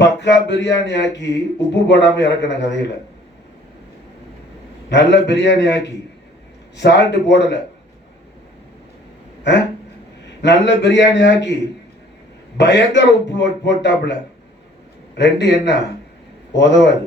பக்கா பிரியாணி ஆக்கி உப்பு போடாம இறக்கின கதையில நல்ல பிரியாணி ஆக்கி சால்ட் போடல, நல்ல பிரியாணி ஆக்கி பயங்கர உப்பு போட்டாப்புல ரெண்டு என்ன உதவாது.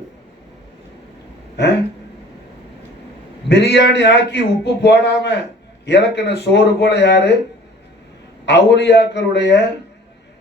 பிரியாணி ஆக்கி உப்பு போடாம இறக்கின சோறு போல யாரு? அவுலியாக்களுடைய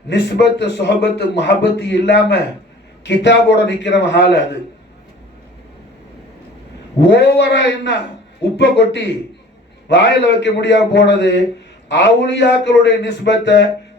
நிஸ்பத்து சொஹபத்து மஹபத்து இல்லாம கிதாபோட நிக்கிற மஹால். அது ஓவரா என்ன உப்பை கொட்டி வாயில வைக்க முடியாம போனது. அவுலியாக்களுடைய நிஸ்பத்தை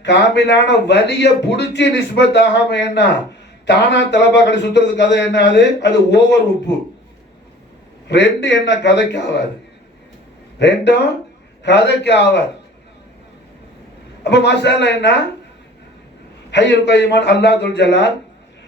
காமிலான வலிய புடிச்சு நிஸ்பத் ஆகாம என்ன தானா தலபாக்களை சுத்துறது கதை என்ன? அது ஓவர் உப்பு. ரெண்டு என்ன கதைக்கு ஆவாது, ரெண்டும் கதைக்கு ஆவாது. அப்ப மாஷா அல்லாஹ் என்ன ஹய்யுல் கய்யூம் அல்லாஹ் துல் ஜலால்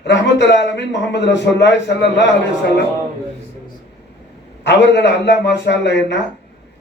ரஹ்மத்துல் ஆலமீன் முஹம்மது ரசூலுல்லாஹி ஸல்லல்லாஹு அலைஹி வஸல்லம் அவர்கள் அல்லாஹ் மாஷா அல்லாஹ் என்ன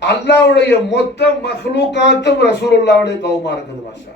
அல்லாஹ்வுடைய மொத்த மக்லூகாத்தும் ரசூலுல்லாஹ்வுடைய கௌமா இருக்குது. மாஷா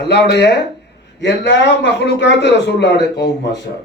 அல்லாஹ்வுடைய எல்லா மக்லூகாத்தும் ரசூலுல்லாஹ்வுடைய கௌம். மாஷா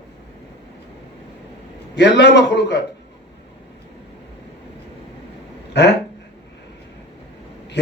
எல்லா மக்லூகாத்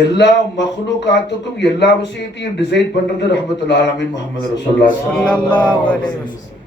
எல்லா மக்லூகாத்துக்கும் எல்லா விஷயத்தையும் டிசைட் பண்றது ரஹ்மத்துல் ஆலமீன் முஹம்மது ரசூலுல்லாஹி ஸல்லல்லாஹு அலைஹி வஸல்லம்.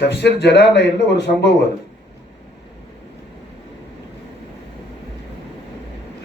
தஃப்சீர் ஜலாலைன்ல ஒரு சம்பவம் வருது.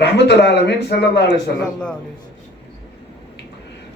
ரஹ்மத்துல் ஆலமீன் ஸல்லல்லாஹு அலைஹி வஸல்லம்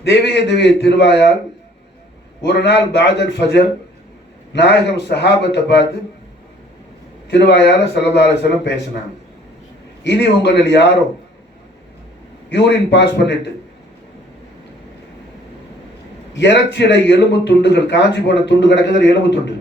தேவிய திருவாயால் ஒரு நாள் பாதல் ஃபஜர் நாயகம் சஹாபத்தை பார்த்து திருவாயால ஸல்லல்லாஹு அலைஹி வஸல்லம் பேசினாங்க. இனி உங்களில் யாரும் யூரின் பாஸ் பண்ணிட்டு இறைச்சிடை எலும்பு துண்டுகள் காஞ்சி போன துண்டு கிடக்குது, எலும்பு துண்டு,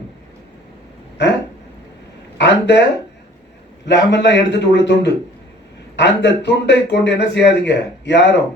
அந்த லஹமெல்லாம் எடுத்துட்டு உள்ள துண்டு, அந்த துண்டை கொண்டு என்ன செய்யாதீங்க, யாரும்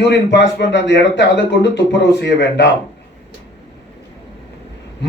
யூரின் பாஸ் பண்ற அந்த இடத்தை அதை கொண்டு துப்புரவு செய்ய வேண்டாம்.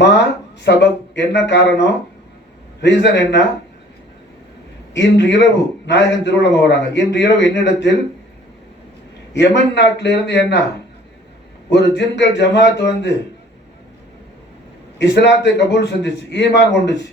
மா சபப் என்ன காரணம், ரீசன் என்ன? இன்று இரவு நாயகன் திருவிழா வராங்க. இன்று இரவு என்னிடத்தில் யமன் நாட்டிலிருந்து என்ன ஒரு ஜின்கள் ஜமாத் வந்து இஸ்லாத்தை கபூல் செஞ்சிச்சு, ஈமான் கொண்டுச்சு.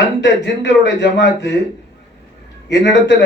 அந்த ஜின்களுடைய ஜமாத்து என்னிடத்துல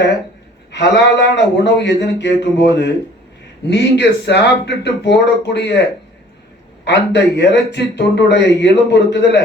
ஹலாலான உணவு எதுன்னு கேட்கும்போது நீங்க சாப்பிட்டுட்டு போடக்கூடிய அந்த இறைச்சி தொண்டுடைய எலும்பு இருக்குதுல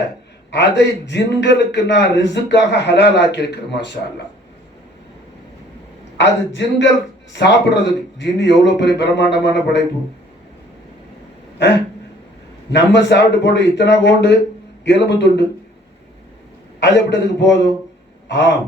அதை ஜின்களுக்கு நான் ரிஸ்க்காக ஹலால் ஆக்கி இருக்கிறேன். மாஷா அல்லாஹ். அது ஜின்கள் சாப்பிடுறதுக்கு. ஜின் எவ்வளவு பெரிய பிரம்மாண்டமான படைப்பு. நம்ம சாப்பிட்டு போட்டு இத்தனை கோண்டு எலும்பு துண்டு, அது எப்படி அதுக்கு போதும்? ஆம்,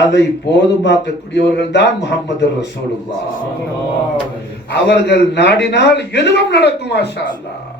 அதை போதுமாக்கக்கூடியவர்கள் தான் முஹம்மது ரசூலுல்லாஹ். அவர்கள் நாடினால் எதுவும் நடக்கும். மாஷா அல்லாஹ்.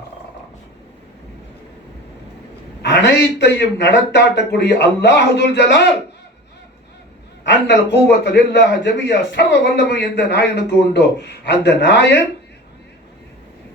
அனைத்தையும் நடத்தாட்டக்கூடிய அல்லாஹ் துல் ஜலால், அன்னல் குவத லில்லாஹ் ஜமியா, சர்வ வல்லமை எந்த நாயனுக்கு உண்டோ அந்த நாயன்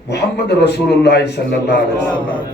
முஹம்மது ரசூலுல்லாஹி ஸல்லல்லாஹு அலைஹி வஸல்லம்.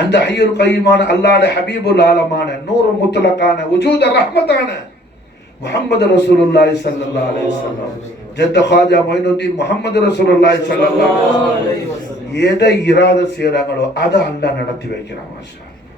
அந்த ஹய்யுல் கய்யூமான அல்லாஹ்வுடைய ஹபீபுல் ஆலமான நூறு முத்லகான வஜூத ரஹ்மத்தான முஹம்மது ரசூலுல்லாஹி ஸல்லல்லாஹு அலைஹி வஸல்லம், ஜத்த ख्वाजा மொயினுத்தீன் முஹம்மது ரசூலுல்லாஹி ஸல்லல்லாஹு அலைஹி வஸல்லம் எதை இராத செய்றாங்களோ அதை அல்லாஹ் நடத்தி வைக்கிறான். மாஷா அல்லாஹ்,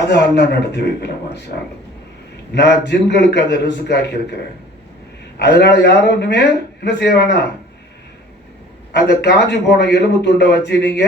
அதை அல்லாஹ் நடத்தி வைக்கிறான். மாஷா அல்லாஹ். நான் ஜின்களுக்கு அதை ரிஸ்க் ஆக்கி இருக்கிறேன். அதனால யாரும் இனிமே என்ன செய்ய வேணாம், அந்த காஞ்சி போன எலும்பு துண்டை வச்சு நீங்க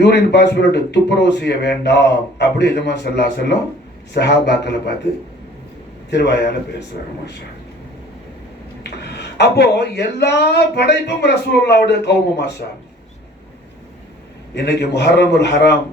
யூரின் பாஸ் பண்ணிட்டு துப்புரவு செய்ய வேண்டாம் அப்படி எஜமான் ஸல்லல்லாஹு அலைஹி வஸல்லம் சஹாபாக்களை பார்த்து திருவாயால பேசுறாங்க. மாஷா. அப்போ எல்லா படைப்பும் ரசூலுல்லாஹ்வுடைய கௌமு. மாஷா. இன்னைக்கு முஹர்ரமுல் ஹராம்,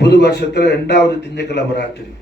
புது வருஷத்துல 2வது திங்கட்கிழமை ராத்திரி.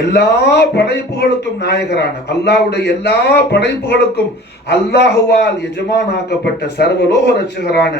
எல்லா படைப்புகளுக்கும் நாயகரான அல்லாஹ்வுடைய எல்லா படைப்புகளுக்கும் அல்லாஹுவால் எஜமானாக்கப்பட்ட சர்வலோக ரட்சகரான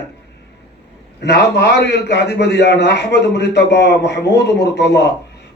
நாம் ஆறுவருக்கு அதிபதியான அஹ்மது முர்தபா மஹமூது முர்தலா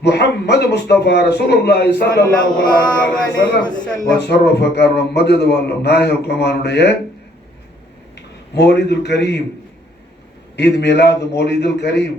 முஹம்மது முஸ்தபா ரசூலுல்லாஹி ஸல்லல்லாஹு அலைஹி வஸல்லம் வஷரஃப கர்ரம் மஜது வல்லம் நாயகமானுடைய மௌலிதுல் கரீம், ஈத் மிலாது மௌலிதுல் கரீம்,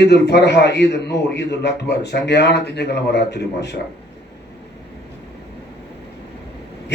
ஈதுல் ஃபர்ஹா, ஈதுல் நூர், ஈதுல் அக்பர், சங்கையான திங்கட்கிழமை ராத்திரி. மாஷா.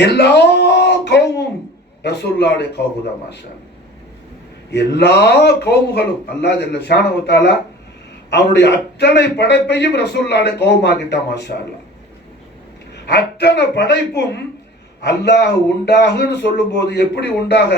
எல்லா கௌமும் ரசூலுல்லாஹ்வுடைய கௌமு தான். மாஷா. எல்லா கௌமுகளும் அல்லாஹ் ஜல்ல ஷானஹு வ தஆலா அவனுடைய அத்தனை படைப்பையும் ரசூலுல்லாஹ்வுடைய கௌமாக்கிட்டான். மாஷா அல்லாஹ். அத்தனை படைப்பும் அல்லாஹ் உண்டாகுன்னு சொல்லும் போது எப்படி உண்டாக,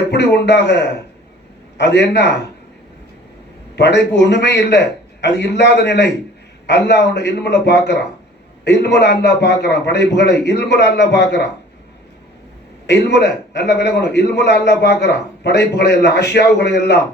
எப்படி உண்டாக, அது என்ன படைப்பு? ஒண்ணுமே இல்லை, அது இல்லாத நிலை. அல்லாஹ் அவனுடைய இல்முல பார்க்கறான். இல்முல அல்லாஹ் பார்க்கறான் படைப்புகளை. இல்முல அல்லாஹ் பார்க்கறான். இல்முல நல்ல விளங்கணும். இல்முல அல்லாஹ் பார்க்கறான் படைப்புகளை எல்லாம், அஷ்யாவுகளை எல்லாம்.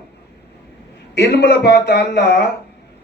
இல்முல பார்த்த அல்லாஹ்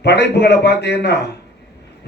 படைப்புகளை பார்த்து என்ன,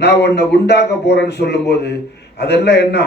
நான் உன்னை உண்டாக்க போறேன்னு சொல்லும் போது அதெல்லாம் என்ன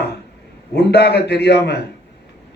உண்டாக தெரியாம,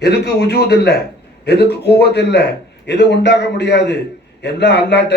எதுக்கு உஜூத் இல்லை, எதுக்கு குவத் இல்லை, எது உண்டாக முடியாது, எல்லாம் அல்லாட்ட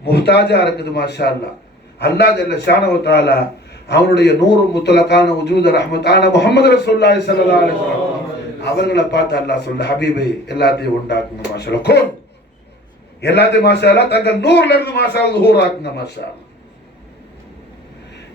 முஹ்தாஜா இருக்குது. மாஷா அல்லாஹ். அல்லாஹ் ஜல்ல ஷானஹு வ தஆலா அவனுடைய நூறு முத்லகான வஜூத ரஹ்மத்தான முஹம்மது ரசூலுல்லாஹி ஸல்லல்லாஹு அலைஹி வஸல்லம் அவர்களை பார்த்து அல்லாஹ் சொல்ல, ஹபீபே எல்லாத்தையும் உண்டாக்குங்க. மாஷா அல்லாஹ். கோன் எல்லாத்தையும் மாஷா அல்லாஹ் தங்கள் நூர்ல இருந்து மாஷா அல்லாஹ் ظهور ஆக்குங்க. மாஷா அல்லாஹ்.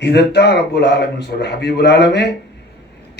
இதத்தான் ரப்புல் ஆலமீன் சொல்ற, ஹபீபுல் ஆலமே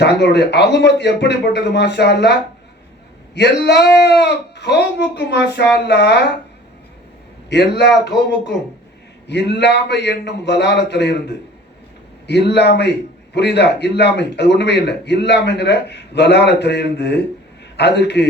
தங்களுடைய அலுமத் எப்படிப்பட்டது. மாஷா அல்லாஹ். எல்லா கௌமுக்கும் மாஷா அல்லாஹ், எல்லா கௌமுக்கும் இல்லாமை என்னும் தலாலத்தில் இருந்து, இல்லாமை புரியுதா, இல்லாமை அது ஒண்ணுமே இல்லை, இல்லாமைங்கிற தலாலத்தில் இருந்து அதுக்கு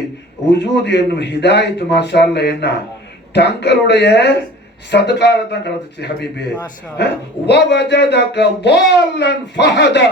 உஜூத் என்னும் ஹிதாயத் மாஷா அல்லாஹ் என்ன தங்களுடைய சதகால தான் கடந்துச்சு. ஹபீபே வவஜதக ضالًا فهدى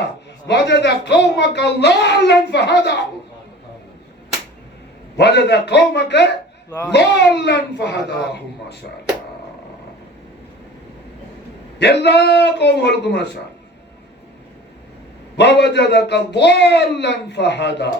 وجد قومك ضالًا فهدى وجد قومك ضالًا فهداهم. மாஷா அல்லாஹ். எல்லா கௌமுகளுக்கும் மாஷா அல்லாஹ். ووجدك ضالًا فهدى.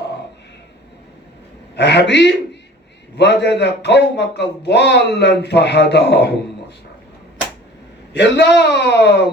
حبيب وجد قومك ضالًا فهداهم. எல்லா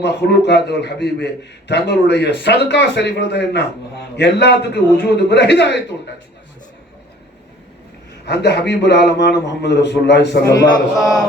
மஹ்லூகாத்துல் ஹபீபே தங்களுடைய சதகா ஷரீஃப்ல தான் என்ன எல்லாத்துக்கும் வஜூத் ஹிதாயத் உண்டாச்சு. அந்த ஹபீபுல் ஆலமான முஹம்மது ரசூலுல்லாஹி ஸல்லல்லாஹு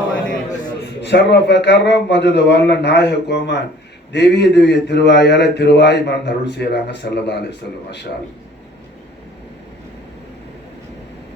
அலைஹி வஸல்லம் ஷரஃப கர்ரம் மஜது வல்ல நாயக கோமான் தேவிய தேவிய திருவாயால திருவாய் மறந்து அருள் செய்யறாங்க. ஸல்லல்லாஹு அலைஹி வஸல்லம். மாஷா அல்லாஹ்.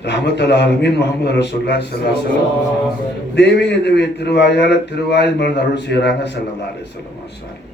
ரஹ்மத்துல் ஆலமீன் முஹம்மது ரசூலுல்லாஹி ஸல்லல்லாஹு அலைஹி வஸல்லம் தேவிய தேவிய திருவாயால திருவாய் மறந்து அருள் செய்யறாங்க. ஸல்லல்லாஹு அலைஹி வஸல்லம். மாஷா அல்லாஹ்.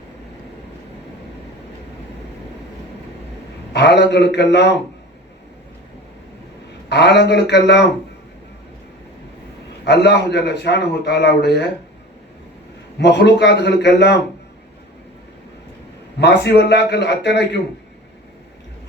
ஆலங்களுக்கெல்லாம் அல்லாஹ் ஜல்ல ஷானஹு தஆலாவுடைய மஹ்லூகாத்துகளுக்கெல்லாம் மாசிவல்லாக்கள் அத்தனைக்கும்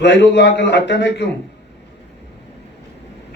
கைருல்லாக்கள் அத்தனைக்கும்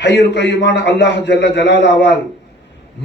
ஹய்யுல் கய்யூமான அல்லாஹ் ஜல்ல ஜலாலாவால்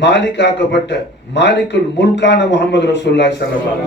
மாலிக்காக்கப்பட்ட மாலிக்குல் முல்கான முஹம்மது ரசூலுல்லாஹி ஸல்லல்லாஹு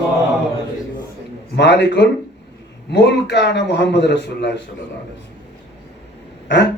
அலைஹி வஸல்லம் மாலிக்குல் முல்கான முஹம்மது ரசூலுல்லாஹி ஸல்லல்லாஹு அலைஹி வஸல்லம்.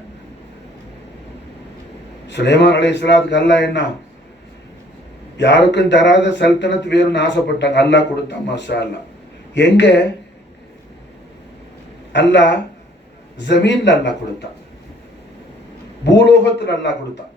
சுலைமான் அலைஹிஸ்ஸலாத்துக்கு அல்லாஹ் என்ன யாருக்கும் தராத சல்தனத் வேணும்னு ஆசைப்பட்டாங்க, அல்லாஹ் கொடுத்தான். மாஷா அல்லாஹ். எங்க அல்லாஹ் ஜமீன்ல அல்லாஹ் கொடுத்தான், பூலோகத்தில் அல்லாஹ் கொடுத்தான்.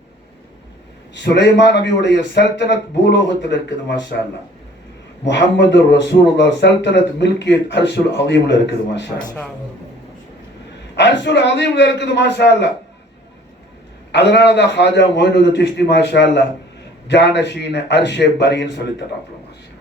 சுலைமான் நபியுடைய சல்தனத் பூலோகத்தில் இருக்குது. மாஷா அல்லாஹ். முஹம்மது ரசூலுல்லாஹ் சல்தனத் மில்கியத் அர்ஷுல் அதீம்ல இருக்குது. மாஷா அல்லாஹ். அர்ஷுல் அதீம்ல இருக்குது. மாஷா அல்லாஹ். அதனால தான் ஹாஜா மொயினுddin சிஷ்தி மாஷா அல்லாஹ் ஜானஷீன அர்ஷே பரீன் சொல்லி தராப்ல. மாஷா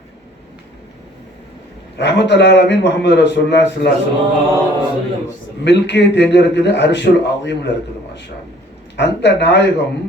ரஹ்மத்துல்லாஹி அலைஹி முஹம்மது ரசூலுல்லாஹ் ஸல்லல்லாஹு அலைஹி வஸல்லம் மில்கியத் எங்க இருக்குது? அர்ஷுல் அதீம்ல இருக்குது. மாஷா அல்லாஹ். அந்த நாயகம்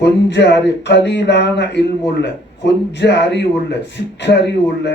கொஞ்சம் கலீலான இல்முள்ள, கொஞ்சம் அறிவுள்ள, சிற்றறிவு உள்ள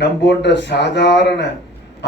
நம் போன்ற சாதாரண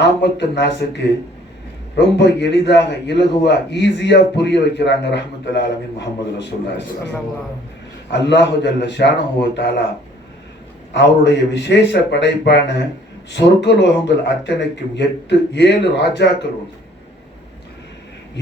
ஆமத்து நாசுக்கு ரொம்ப எளிதாக இலகுவா ஈஸியா புரிய வைக்கிறாங்க. ரஹ்மத்துல்லாஹி அலைஹி முஹம்மது ரசூலுல்லாஹி ஸல்லல்லாஹு அலைஹி வஸல்லம். அல்லாஹு ஜல்ல ஷானஹு வ தஆலா அவருடைய விசேஷ படைப்பான சொர்க்கலோகங்கள் அத்தனைக்கும் 7 ராஜாக்கள் உண்டு.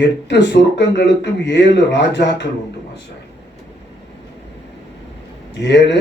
8 சொர்க்கங்களுக்கும் 7 ராஜாக்கள் உண்டு. மாஷா 7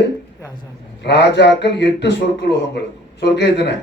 ராஜாக்கள் 8 சொர்க்கலோகங்களுக்கும். சொர்க்கம் எத்தனை?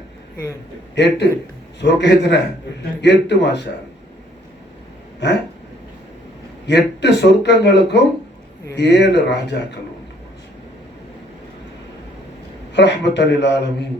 8. சொர்க்கம் எத்தனை? 8. மாஷா 8 சொர்க்கங்களுக்கும் 7 ராஜாக்கள் உண்டு. ரஹ்மத்துல் லில் ஆலமீன்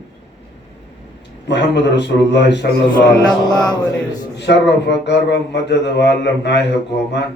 முஹம்மது ரசூலுல்லாஹி ஸல்லல்லாஹு அலைஹி வஸல்லம் ஷரஃப கரம் மஜத வஅல்லம் நாயக கோமான்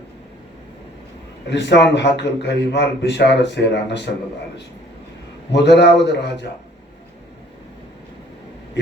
ரிசால் ஹக்கல் கரீமால் பிஷார சேரான ஸல்லல்லாஹு அலைஹி வஸல்லம். முதலாவது ராஜா,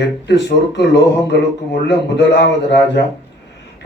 8 சொர்க்க லோகங்களுக்கும் உள்ள முதலாவது ராஜா,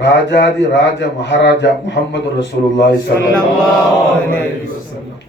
ராஜாதி ராஜ மகாராஜா முஹம்மது ரசூலுல்லாஹி ஸல்லல்லாஹு அலைஹி வஸல்லம்.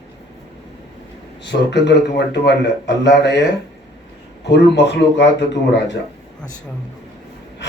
சொர்க்கங்களுக்கு மட்டுமல்ல, அல்லாஹ்வுடைய குல் மக்லூகாத்துக்கும் ராஜா.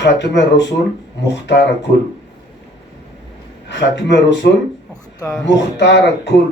खत्म रसूल मुख्तार कुल, खत्म रसूल मुख्तार कुल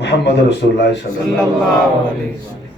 முஹம்மது ரசூலுல்லாஹி ஸல்லல்லாஹு அலைஹி வஸல்லம்.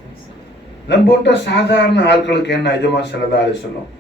நம்ம போன்ற சாதாரண ஆட்களுக்கு என்ன எஜமா ஸல்லல்லாஹு அலைஹி வஸல்லம்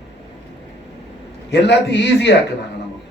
எல்லாத்தையும் ஈஸியா ஆக்குனாங்க. நமக்கு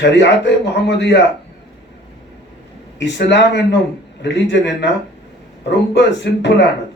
ஷரீஅத்தே முஹம்மதியா இஸ்லாம் என்னும் ரிலிஜன் என்ன ரொம்ப சிம்பிளானது.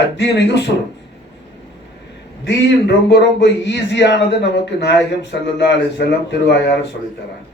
அத்தீன் யுஸ்ர், தீன் ரொம்ப ரொம்ப ஈஸியானது. நமக்கு நாயகம் ஸல்லல்லாஹு அலைஹி வஸல்லம் திருவாயார சொல்லி தராங்க.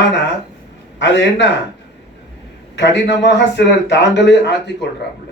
ஆனா அது என்ன கடினமாக சிலர் தாங்களே ஆக்கிக் கொள்றாங்க.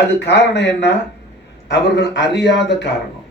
அது காரணம் என்ன? அவர்கள் அறியாத காரணம்.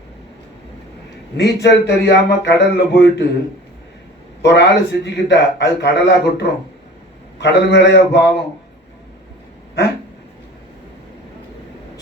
நீச்சல் தெரியாம கடல்ல போயிட்டு ஒரு ஆளு செஞ்சுக்கிட்டா அது கடலா குற்றம், கடல் மேலையா பாவம்.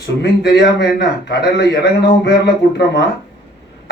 ஸ்விம்மிங் தெரியாம என்ன கடல்ல இறங்கினவன் பேர்ல குற்றமா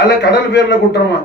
அல்ல கடல் பேர்ல குற்றமா?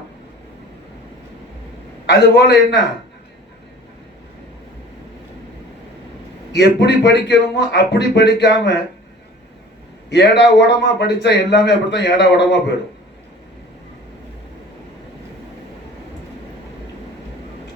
அது போல என்ன எப்படி படிக்கணுமோ அப்படி படிக்காம ஏடா ஓடமா படிச்சா எல்லாமே அப்படித்தான் ஏடா ஓடமா போயிடும்.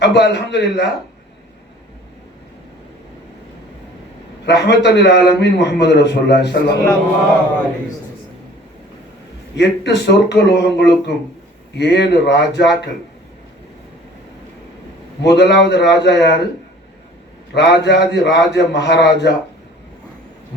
அப்ப அல்ஹம்துலில்லாஹ் ரஹ்மத்துல் லில் ஆலமீன் முஹம்மது ரசூலுல்லாஹி ஸல்லல்லாஹு அலைஹி வஸல்லம். 8 சொர்க்க லோகங்களுக்கும் 7 ராஜாக்கள். முதலாவது ராஜா யாரு? ராஜாதி ராஜ மகாராஜா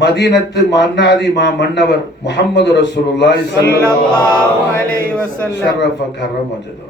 மதீனத்து மன்னாதி மா மன்னவர் முஹம்மது ரசூலுல்லாஹி ஸல்லல்லாஹு அலைஹி வஸல்லம். ஷரஃப கரம் மஜத.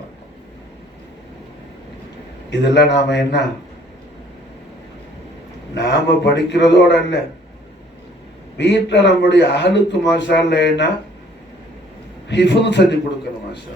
இதெல்லாம் நாம என்ன நாம படிக்கிறதோட இல்ல, வீட்டுல நம்முடைய அஹலுக்கு மாஷா அல்லாஹ் என்ன ஹிஃப்ஸ் செஞ்சு கொடுக்கணும். மாஷா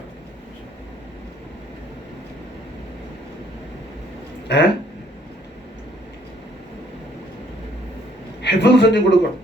ஹிஃப்ஸ் செஞ்சு கொடுக்கணும்.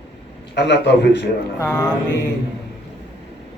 அல்லாஹ் தௌஃபீக் செய்வானா. ஆமீன்.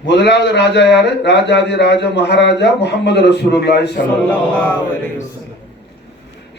முதலாவது ராஜா யாரு? ராஜாதி ராஜா மகாராஜா முஹம்மது ரசூலுல்லாஹி ஸல்லல்லாஹு அலைஹி வஸல்லம்.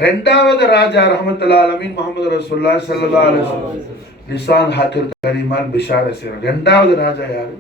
இரண்டாவது ராஜா ரஹ்மத்துல் ஆலமீன் முஹம்மது ரசூலுல்லாஹி ஸல்லல்லாஹு அலைஹி வஸல்லம் லிசான் ஹாக்கிர் கரீமான் பிஷார செய்றார். இரண்டாவது ராஜா யாரு?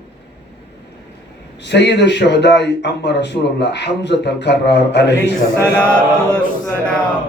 சையது ஷுஹதாய் அம்ம ரசூலுல்லாஹ் ஹம்ஸத் அல் கர்ரார் அலைஹிஸ்ஸலாத்து வஸ்ஸலாம்.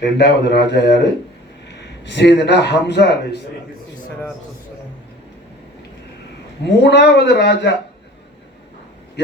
இரண்டாவது ராஜா யாரு? சையதுனா ஹம்ஸா அலைஹிஸ்ஸலாத்து வஸ்ஸலாம். மூணாவது ராஜா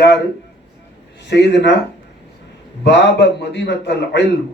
யாரு? சையதுனா பாப மதீனத்துல் இல்ம்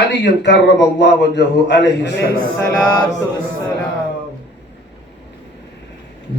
அலி கர்ரமல்லாஹு வஜஹு அலைஹிஸ்ஸலாத்து வஸ்ஸலாம்.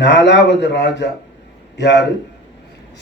நாலாவது ராஜா யாரு?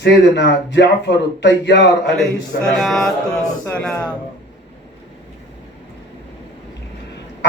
சையதுனா ஜாஃபர் தையார் அலைஹிஸ்ஸலாத்து வஸ்ஸலாம்.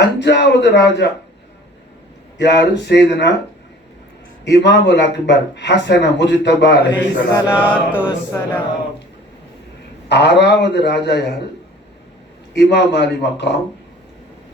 அஞ்சாவது ராஜா யாரு? சையதுனா இமாமுல் அக்பர் ஹசன முஜ்தபா அலைஹிஸ்ஸலாத்து வஸ்ஸலாம். ஆறாவது ராஜா யாரு? இமாம் அலி மகாம்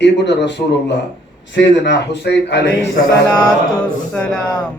இப்னு ரசூலுல்லாஹ் சையதுனா ஹுசைன் அலைஹிஸ்ஸலாத்து வஸ்ஸலாம்.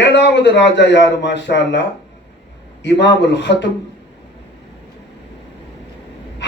ஏழாவது ராஜா யாரு? மாஷா அல்லாஹ் இமாமுல் ஹத்ம்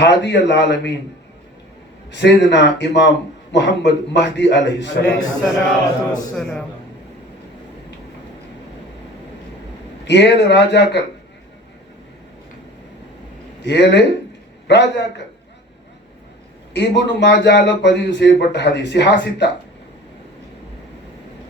ஹாதி அல் ஆலமீன் சையதுனா இமாம் முஹம்மது மஹ்தி அலைஹிஸ்ஸலாத்து வஸ்ஸலாம். ஏழு ராஜாக்கள், ஏழு ராஜாக்கள். இப்னு மாஜால பதிவு செய்யப்பட்ட ஹதீஸ், சிஹாசித்தா,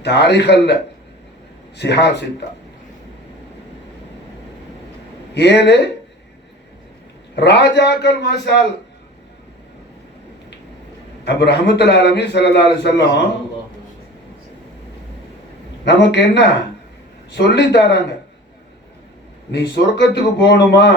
தாரீக் அல்ல, சிஹாசித்தா. ஏழு ராஜாக்கள். மாஷால் அப்ப ரஹ்மத்துல் ஆலமீன் ஸல்லல்லாஹு அலைஹி வஸல்லம் நமக்கு என்ன சொல்லி தராங்க? நீ சொர்க்கத்துக்கு போகணுமா?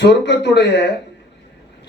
சொர்க்கத்துடைய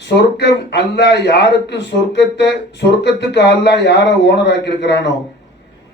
சொர்க்கம் அல்லாஹ் யாருக்கு சொர்க்கத்துக்கு அல்லாஹ் யார ஓனர் ஆக்கி இருக்கிறானோ,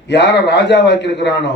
யார ராஜாவாக்கி இருக்கிறானோ,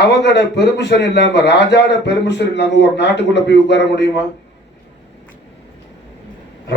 அவங்களோட பெர்மிஷன் இல்லாம, ராஜாவோட பெர்மிஷன் இல்லாம ஒரு நாட்டுக்குள்ள போய் உட்கார முடியுமா?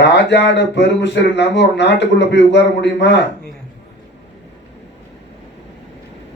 ராஜாவோட பெர்மிஷன் இல்லாம ஒரு நாட்டுக்குள்ள போய் உட்கார முடியுமா?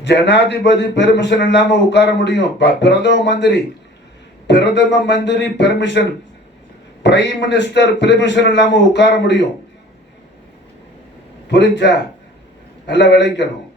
ஜனாதிபதி பெர்மிஷன் இல்லாம உட்கார முடியும்? பிரதம மந்திரி பெர்மிஷன், பிரைம் மினிஸ்டர் பெர்மிஷன் இல்லாம உட்கார முடியும்? புரிஞ்சா? நல்லா விளைக்கணும்.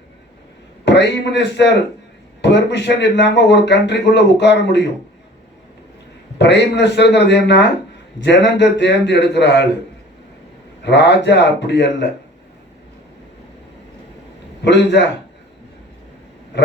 பிரைம் மினிஸ்டர் பெர்மிஷன் இல்லாம ஒரு கண்ட்ரிக்குள்ள உட்கார முடியும்? பிரைம் மினிஸ்டர்ங்கிறது என்ன? ஜனங்க தேர்ந்து எடுக்கிற ஆளு. ராஜா அப்படி அல்ல. புரிஞ்சா?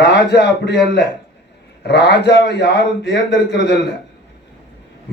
ராஜா அப்படி அல்ல. ராஜாவை யாரும் தேர்ந்தெடுக்கிறது அல்ல.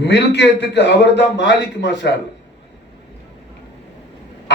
மில்கியத்துக்கு அவர் தான் மாலிக். மாஷால்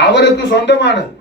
அவருக்கு சொந்தமானது.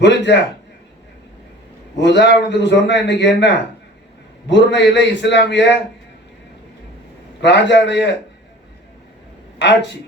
புரிஞ்சா? உதாரணத்துக்கு சொன்னா இன்னைக்கு என்ன, புருனையில இஸ்லாமிய ராஜாவுடைய ஆட்சி.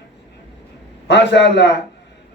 மாஷா அல்லாஹ்,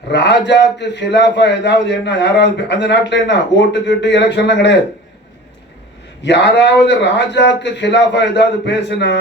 ராஜாக்கு ஹிலாஃபா ஏதாவது என்ன, யாராவது அந்த நாட்டில் என்ன ஓட்டுக்கிட்டு எலெக்ஷன்லாம் கிடையாது. யாராவது ராஜாக்கு ஹிலாஃபா ஏதாவது பேசினா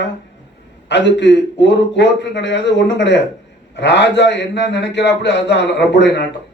அதுக்கு ஒரு கோர்ட்டும் கிடையாது, ஒன்றும் கிடையாது. ராஜா என்ன நினைக்கிறாப்படி அதுதான் ரப்புடைய நாட்டம்.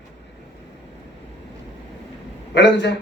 விளங்குச்சா?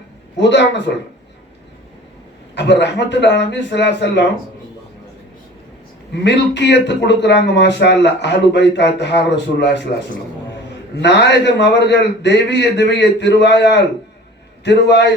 உதாரணம் சொல்றேன். அப்ப ரஹ்மத்துல் ஆலமீன் ஸல்லல்லாஹு அலைஹி வஸல்லம் மில்கியத்து கொடுக்குறாங்க. மாஷா அல்லாஹ், அஹ்லு பைத் அத்ஹார் ரசூலுல்லாஹி ஸல்லல்லாஹு அலைஹி வஸல்லம் நாயகம் அவர்கள் தெய்வீக திருவாய்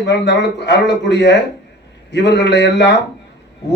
அருளக்கூடிய இவர்கள் எல்லாம்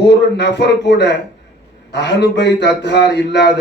ஒரு நபர் கூட அஹ்லு பைத் அத்ஹார் இல்லாத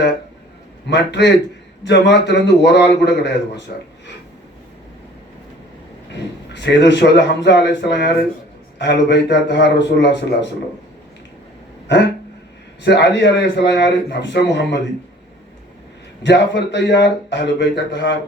மற்ற ஜமாத்துல இருந்து ஒரு ஆள் கூட கிடையாது. மாஷா சையது ஷுஹதா ஹம்ஸா அலைஹிஸ்ஸலாம் யாரு? அஹ்லு பைத் அத்ஹார் ரசூலுல்லாஹி ஸல்லல்லாஹு அலைஹி வஸல்லம். அலி அலைஹிஸ்ஸலாம் யாரு? நஃப்ஸ முஹம்மதி. ஜாஃபர் தையார் அஹ்லு பைத் அத்ஹார்.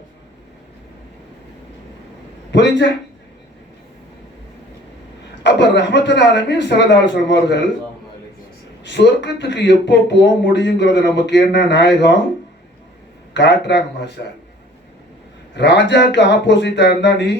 புரிஞ்சா? அப்ப ரஹ்மத்துல் ஆலமீன் ஸல்லல்லாஹு அலைஹி வஸல்லம் அவர்கள் சொர்க்கத்துக்கு எப்போ போக முடியுங்கிறத நமக்கு என்ன நாயகம் காட்டுறாங்க. மாஷா ராஜாக்கு ஆப்போசிட்டா இருந்தா நீ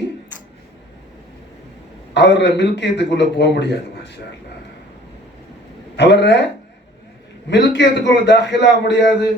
அவர மில்கியத்துக்குள்ள போக முடியாது. மாஷா அல்லாஹ், அவர மில்கியத்துக்குள்ள தாখিলা முடியாது.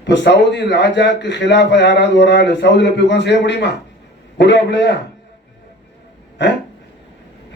இப்போ சவுதி ராஜாக்கு ஹிலாஃபா யாராவது ஒரு ஆள் சவுதியில் போய் உட்காந்து செய்ய முடியுமா? விடுவாப்லையா?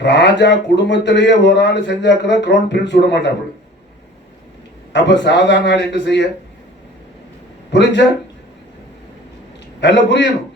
ராஜா குடும்பத்திலேயே ஒரு ஆள் செஞ்சாக்குற கிரௌன் பிரின்ஸ் விட மாட்டாப்புல. அப்ப சாதாரண ஆள் எங்க செய்ய? புரிஞ்சா? நல்ல புரியணும்.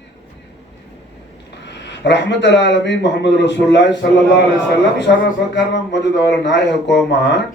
ரஹ்மத்துல் ஆலமீன் முஹம்மது ரசூலுல்லாஹி ஸல்லல்லாஹு அலைஹி வஸல்லம் ஷரஃப கர்ரம் மஜ்து வல நாயக கோமான்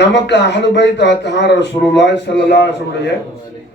நமக்கு அஹ்லு பைத் அத்ஹார் ரசூலுல்லாஹி ஸல்லல்லாஹு அலைஹி வஸல்லம்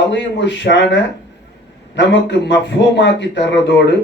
அலீமு ஷான நமக்கு மஃபூமாக்கி தர்றதோடு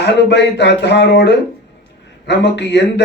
அஹ்லு பைத் அத்ஹாரோடு நமக்கு எந்த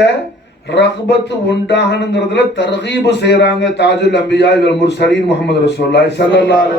ரஹ்பத்து உண்டாகணுங்கிறதுல தர்கீபு செய்யறாங்க தாஜுல் அம்பியா வல் முர்சலீன் முஹம்மது ரசூலுல்லாஹி ஸல்லல்லாஹு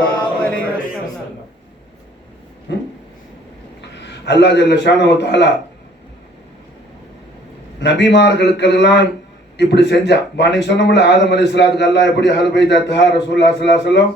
அலைஹி வஸல்லம். அல்லாஹ் ஜல்ல ஷானஹு தஆலா நபிமார்களுக்கெல்லாம் இப்படி செஞ்சான். பாணி சொன்னோம்ல, ஆதம் அலைஹிஸ்ஸலாத்துக்கு அல்லாஹ் எப்படி அஹ்லு பைத் அத்ஹார் ரசூலுல்லாஹி ஸல்லல்லாஹு அலைஹி வஸல்லம்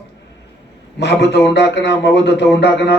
மஹபத்தை உண்டாக்கினா, மவதத்தை உண்டாக்கினா.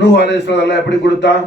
நூஹ் அலைஹிஸ்ஸலாம் அல்லாஹ் எப்படி கொடுத்தான்?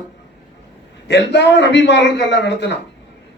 எல்லா நபிமார்களுக்கும் அல்லாஹ் நடத்தினான்.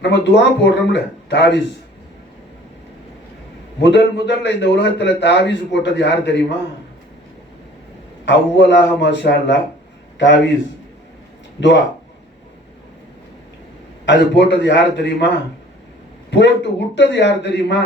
நம்ம துவா போடுறோம்ல, தாவீஸ். முதல்ல இந்த உலகத்துல தாவீஸ் போட்டது யார் தெரியுமா? அவ்வலாக மாஷா அல்லாஹ் தாவீஸ் துவா அது போட்டது யார் தெரியுமா? போட்டு விட்டது யார் தெரியுமா?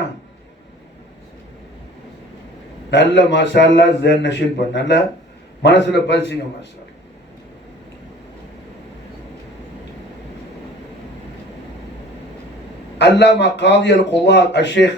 நல்ல மாஷா அல்லாஹ் ஸஹன் நஷீன் பண்ண, நல்ல மனசுல பதிச்சிங்க மாஷா. அல்லாமா காதி அல் குவாத் அஷேக்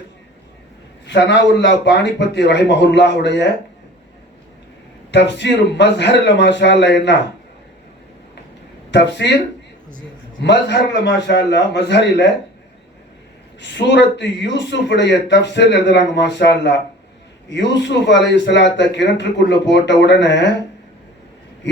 சனாவுல்லா பானிபத்தி ரஹிமஹுல்லாஹ் உடைய தஃப்சீர் மஸ்ஹர்ல மாஷா அல்லாஹ் என்ன தஃப்சீர் மஸ்ஹர்ல மாஷா அல்லாஹ் மஸ்ஹரில சூரத் யூசுப் உடைய தஃப்சீர் எழுதுறாங்க மாஷா அல்லாஹ். யூசுப் அலைஹிஸ்ஸலாத்தை கிணற்றுக்குள்ள போட்ட உடனே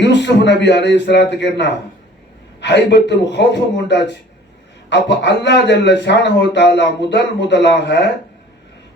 யூசுப் நபி அலைஹிஸ்ஸலாத்துக்கு என்ன ஹைபத்தும் ஹௌஃபும் உண்டாச்சு. அப்ப அல்லாஹ் ஜல்ல ஷானஹு தஆலா முதலாக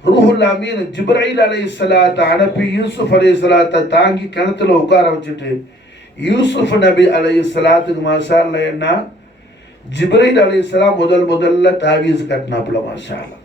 ரூஹுல் அமீன் ஜிப்ரீல் அலைஹிஸ்ஸலாத்தை அனுப்பி யூசுப் அலைஹிஸ்ஸலாத்தை தாங்கி கிணத்துல உட்கார வச்சுட்டு யூசுப் நபி அலைஹிஸ்ஸலாத்துக்கு மாஷா அல்லாஹ் என்ன ஜிப்ரீல் அலைஹிஸ்ஸலாம் முதல்ல தாவீஸ் கட்டினாப்புல மாஷா அல்லாஹ்.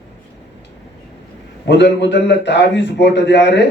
முதல்ல தாவீஸ் போட்டது யாரு?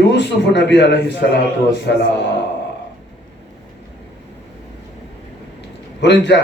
யூசுப் நபி அலைஹிஸ்ஸலாத்து வஸ்ஸலாம். புரிஞ்சா?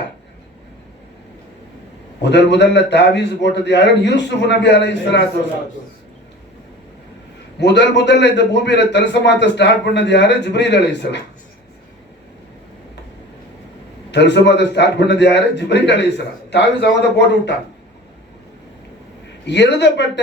முதல்ல தாவீஸ் போட்டது யாரு? யூசுப் நபி அலைஹிஸ்ஸலாத்து வஸ்ஸலாம். முதல்ல இந்த பூமியில தல்சமாத்தை ஸ்டார்ட் பண்ணது யாரு? ஜிப்ரீல் அலைஹிஸ்ஸலாம். தல்சமாத்தை ஸ்டார்ட் பண்ணது யாரு? ஜிப்ரீல் அலைஹிஸ்ஸலாம். தாவீஸ் அவங்க போட்டு விட்டான். எழுதப்பட்ட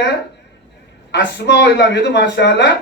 அஸ்மா எல்லாம் எது மாஷா அல்லாஹ்?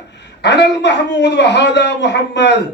அனல் மஹமூத் வஹாதா முஹம்மத்,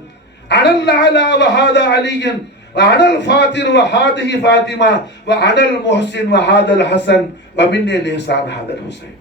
அனல் அலா வஹாதா அலியன், وأنا الفاطر وهذه فاطمة وأنا المحسن وهذا الحسن ومني الإحسان هذا الحسين.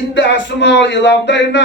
இந்த அஸ்மாவுல் இலாம் தான் என்ன?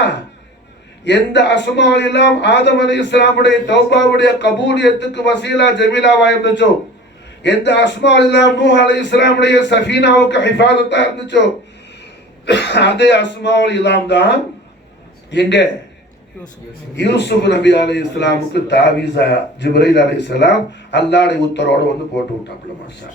எந்த அஸ்மாவுல் இலாம் ஆதம் அலைஹிஸ்ஸலாமுடைய தௌபாவுடைய கபூலியத்துக்கு வசீலா ஜமீலாவா இருந்துச்சோ, எந்த அஸ்மாவுல் இலாம் நூஹ் அலைஹிஸ்ஸலாமுடைய சஃபீனாவுக்கு ஹிஃபாதத்தா இருந்துச்சோ, அதே அஸ்மாவுல் இலாம் தான் எங்க யூசுப் நபி அலைஹிஸ்ஸலாமுக்கு தாவீஸா ஜிப்ரீல் அலைஹிஸ்ஸலாம் அல்லாஹ்வுடைய உத்தரவோட வந்து போட்டு விட்டாப்ல மாஷா.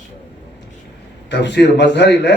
தஃப்சீர் மஸ்ஹரில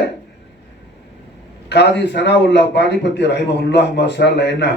காதி சனாவுல்லா பானிபத்தி ரஹிமஹுல்லாஹ் மாஷா அல்லாஹ் என்ன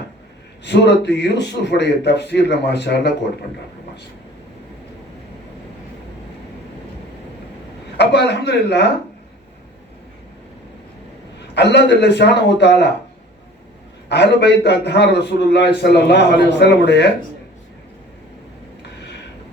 சூரத் யூசுப் உடைய தஃப்சீர்ல மாஷா அல்லாஹ் கோட் பண்றாங்க மாஷா. அப்ப அல்ஹம்துலில்லாஹ் அல்லாஹ் ஜல்ல ஷானஹு தஆலா அஹ்லு பைத் அத்ஹார் ரசூலுல்லாஹி ஸல்லல்லாஹு அலைஹி வஸல்லம் உடைய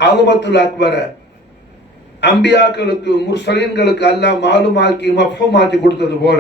அலுமத்துல் அக்பர அம்பியாக்களுக்கு முர்சலீன்களுக்கு அல்லாஹ் மாலுமாக்கி மஃஹூமாக்கி கொடுத்தது போல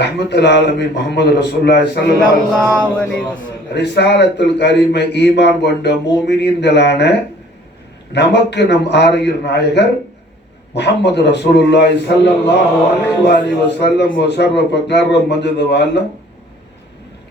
ரஹ்மத்துல் ஆலமீன் முஹம்மது ரசூலுல்லாஹி ஸல்லல்லாஹு அலைஹி வஸல்லம் ரிசாலத்துல் கரீமை ஈமான் கொண்ட மூமினீன்களான நமக்கு நம் ஆரியர் நாயகர் முஹம்மது ரசூலுல்லாஹி ஸல்லல்லாஹு அலைஹி வஸல்லம் வஸர்ரஃப கர்ரம் மஜ்து வஅல்ல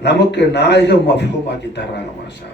நமக்கு நாயகம் மஃஹூமாக்கி தர்றாங்க மாஷா.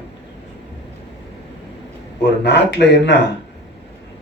ஒரு நாட்டில் என்ன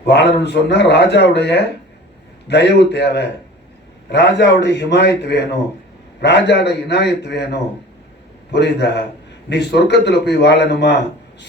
வாழணும்னு சொன்னா ராஜாவுடைய தயவு தேவை, ராஜாவுடைய ஹிமாயத் வேணும், ராஜாவுடைய இனாயத் வேணும். புரியுதா? நீ சொர்க்கத்துல போய் வாழணுமா?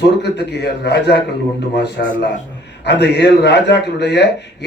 சொர்க்கத்துக்கு 7 ராஜாக்கள் உண்டு மாஷா அல்லாஹ். அந்த 7 ராஜாக்களுடைய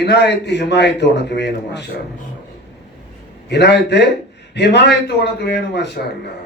இனாயத்து ஹிமாயத்து உனக்கு வேணும் மாஷா அல்லாஹ். இனாயத்து ஹிமாயத்து உனக்கு வேணும் மாஷா அல்லாஹ்.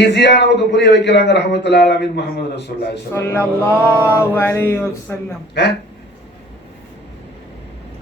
ஈஸியா நமக்கு புரிய வைக்கிறாங்க ரஹ்மத்துல்லாஹி அலைஹி முஹம்மது ரசூலுல்லாஹி ஸல்லல்லாஹு அலைஹி வஸல்லம்.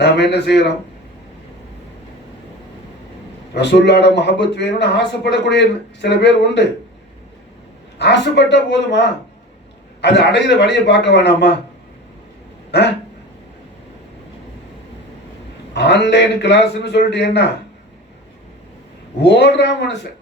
நாம என்ன செய்யறோம்? ரசூலுல்லாஹோட முஹப்பத் வேணும்னு ஆசைப்படக்கூடிய சில பேர் உண்டு. ஆசைப்பட்டா போதுமா? அது அடையிற வழியை பார்க்க வேணாமா? ஆன்லைன் கிளாஸ்ன்னு சொல்லிட்டு என்ன ஓடுறான் மனுஷன்.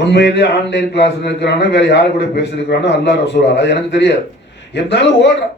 உண்மையிலே ஆன்லைன் கிளாஸ் இருக்கிறானா வேற யாரு கூட பேசிருக்கிறானோ அல்லாஹ் ரசூல் அது எனக்கு தெரியாது. இருந்தாலும் ஓடுறான்.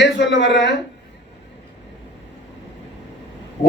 ஏன் சொல்ல வர்ற?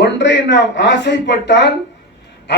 ஒன்றை நாம் ஆசைப்பட்டால்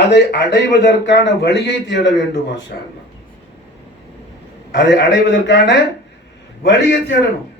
அதை அடைவதற்கான வழியை தேட வேண்டும். மாஷா அல்லாஹ், அதை அடைவதற்கான வழியை தேடணும்.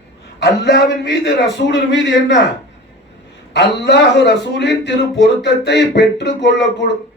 அல்லாஹ்வின் மீது ரசூலின் மீது என்ன? அல்லாஹ் ரசூலின் திரு பொருத்தத்தை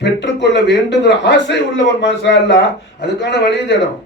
பெற்றுக்கொள்ள வேண்டுங்கிற ஆசை உள்ளவன் மாஷா அல்லாஹ் அதுக்கான வழியை தேடணும்.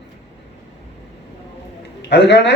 அதுக்கான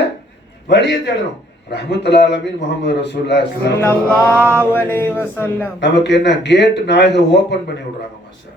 வழியை தேடணும். ரஹ்மத்துல்லாஹி அலைஹி முஹம்மது ரசூலுல்லாஹி ஸல்லல்லாஹு அலைஹி வஸல்லம் நமக்கு என்ன கேட் நாயகம் ஓபன் பண்ணி விடுறாங்க. மாஷா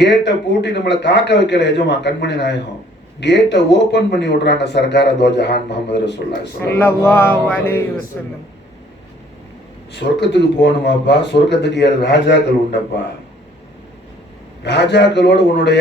கேட்டை பூட்டி நம்மளை காக்க வைக்கிற எஜமா கண்மணி நாயகம் கேட்டை ஓபன் பண்ணி விடுறாங்க. சர்க்கார தோ ஜஹான் முஹம்மது ரசூலுல்லாஹி ஸல்லல்லாஹு அலைஹி வஸல்லம். சொர்க்கத்துக்கு போகணுமாப்பா? சொர்க்கத்துக்கு 7 ராஜாக்கள் உண்டப்பா. ராஜாக்களோடு உன்னுடைய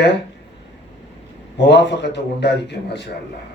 முவாஃபகத்தை உண்டாக்கிக்க. மாஷா அல்லாஹ்,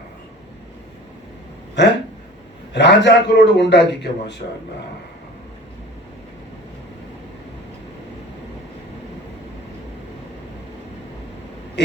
ராஜாக்களோடு உண்டாக்கிக்க. மாஷா அல்லாஹ்.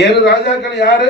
ஏழு ராஜாக்கள் யாரு?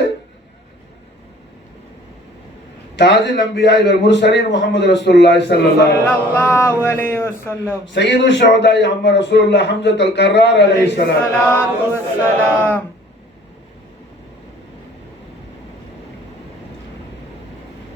தாஜுல் அம்பியா இவர் முர்சலீன் முஹம்மது ரசூலுல்லாஹி ஸல்லல்லாஹு அலைஹி வஸல்லம். சய்யிது ஷுஹதா அம்ம ரசூலுல்லாஹ் ஹம்ஸத் அல் கர்ரார் அலைஹி ஸலாத்து வஸ்ஸலாம்.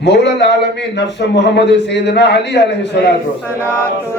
மௌலல் ஆலமீன் நஃப்ஸ் முஹம்மது சையதுனா அலி அலைஹி ஸலாத்து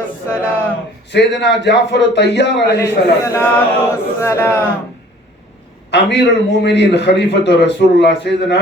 வஸ்ஸலாம். சையதுனா ஜாஃபர் தய்யார் அலைஹி ஸலாத்து வஸ்ஸலாம். அமீருல் முஃமினீன் खलीफत रसूलुल्लाह सैयदना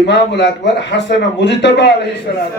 इमामुल अकबर हसन मुजतबा अलैहिस्सलाम.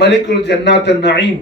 मलिकुल जन्नत नईम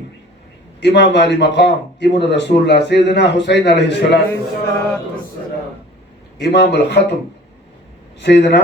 इमाम अली मकाम इब्न रसूलुल्लाह सैयदना हुसैन अलैहिस्सलाम. इमामुल खत्म सैयदना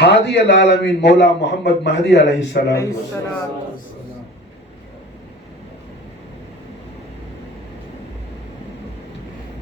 हादी अल आलमीन मौला मोहम्मद महदी अलैहिस्सलाम.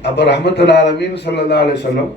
अब रहमतुल्लाह आलमीन सल्लल्लाहु अलैहि वसल्लम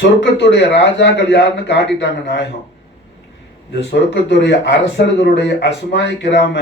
சொர்க்கத்துடைய ராஜாக்கள் யாருன்னு காட்டிட்டாங்க நாயகம். இந்த சொர்க்கத்துடைய அரசர்களுடைய அஸ்மாய் கிராம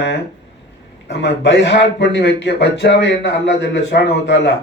நம்ம பைஹாட் பண்ணி வச்சாவே என்ன அல்லாஹ் ஜல்ல ஷானஹு தஆலா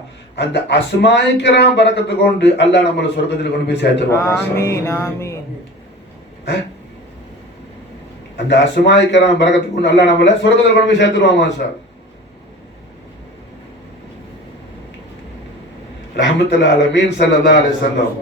அந்த அஸ்மாய் கிராம் பரக்கத்தை கொண்டு அல்லாஹ் நம்மள சொர்க்கத்துல கொண்டு போய் சேர்த்துருவான். ஆமீன் ஆமீன். அந்த அஸ்மாய் கிராம் பரக்கத்தை கொண்டு அல்லாஹ் நம்மள சொர்க்கத்துல கொண்டு போய் சேர்த்துருவான். மாஷா रहमतुल्लाह आलमीन सल्लल्लाहु अलैहि वसल्लम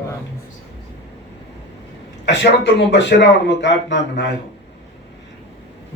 अशरतुल मुबश्शिरा நம்ம காட்டினாங்க நாயகம்.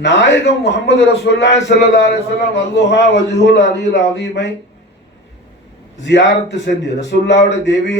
நாயகம் முஹம்மது ரசூலுல்லாஹி ஸல்லல்லாஹு அலைஹி வஸல்லம் அல்லாஹ் வஜ்ஹுல் அலில் அஸீமை ஜியாரத் செஞ்சு ரசூலுல்லாஹ்வோட தேவிய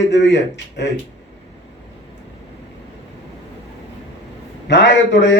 நாயகத்துடைய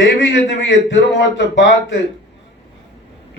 தேவிய திருமுகத்தை பார்த்து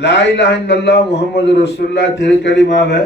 லா இலாஹ இல்லல்லாஹ் முஹம்மது ரசூலுல்லாஹ் திருக்கலிமாவை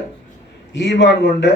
ஈமான் கொண்ட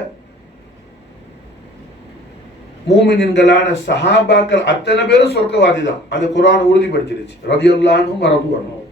மூமின்களான சஹாபாக்கள் அத்தனை பேரும் சொர்க்கவாதி தான். அது குர்ஆன் உறுதிப்படுத்திடுச்சு. ரலியல்லாஹு அன்ஹும் வரது அன்ஹும்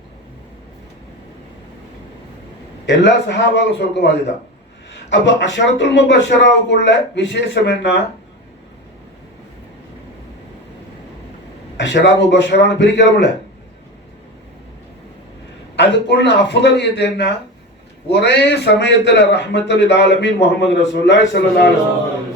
எல்லா சஹாபாக்களும் சொர்க்கவாதி தான். அப்ப அஷரத்துல் முபஷ்ஷராவுக்குள்ள விசேஷம் என்ன? அஷரா முபஷ்ஷரான்னு பிரிக்கிறோம்ல, அதுக்குள்ள அஃதலியத் என்ன? ஒரே சமயத்துல ரஹ்மத்துல் ஆலமீன் முஹம்மது ரசூலுல்லாஹி ஸல்லல்லாஹு அலைஹி வஸல்லம்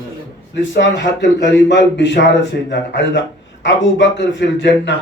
லிசான் ஹக்கில் கரீமால் பிஷாரத் செஞ்சாங்க. அதுதான் அபூ பக்கர் ஃபில் ஜன்னah,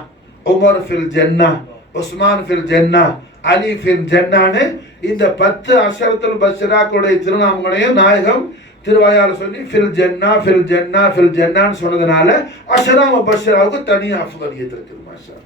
உமர் ஃபில் ஜன்னah, உஸ்மான் ஃபில் ஜன்னah, அலி ஃபில் ஜன்னான்னு இந்த 10 அஷரத்துல் பஷ்ஷராக்களுடைய திருநாமங்களையும் நாயகம் திருவாயால சொல்லி ஃபில் ஜன்னா ஃபில் ஜன்னா ஃபில் ஜன்னான்னு சொன்னதுனால அஷரா முபஷ்ஷராவுக்கு தனி அஃதலியத் இருக்குது. மாஷா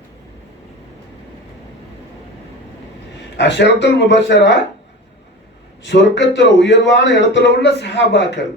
அஷரத்துல் முபஷ்ஷரா சொர்க்கத்துல உயர்வான இடத்துல உள்ள சஹாபாக்கள்.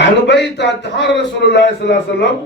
அஹ்லு பைத் அத்ஹார் ரசூலுல்லாஹி ஸல்லல்லாஹு அலைஹி வஸல்லம்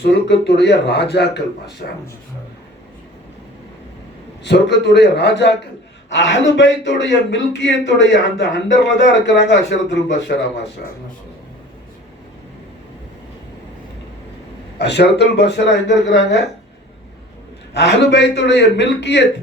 சொர்க்கத்துடைய ராஜாக்கள். மாஷா அல்லாஹ், சொர்க்கத்துடைய ராஜாக்கள். அஹ்லு பைத்துடைய மில்கியத்துடைய அந்த அண்டர்ல தான் இருக்கிறாங்க அஷரத்துல் பஷரா. மாஷா அல்லாஹ், அஷரத்துல் பஷரா எங்க இருக்கிறாங்க? அஹ்லு பைத்துடைய மில்கியத்.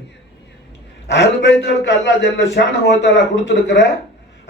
அஹ்லு பைத்துக்கு அல்லாஹ் ஜல்ல ஷானஹு வ தஆலா கொடுத்திருக்கிற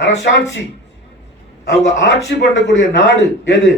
அரசாட்சி, அவங்க ஆட்சி பண்ணக்கூடிய நாடு எது?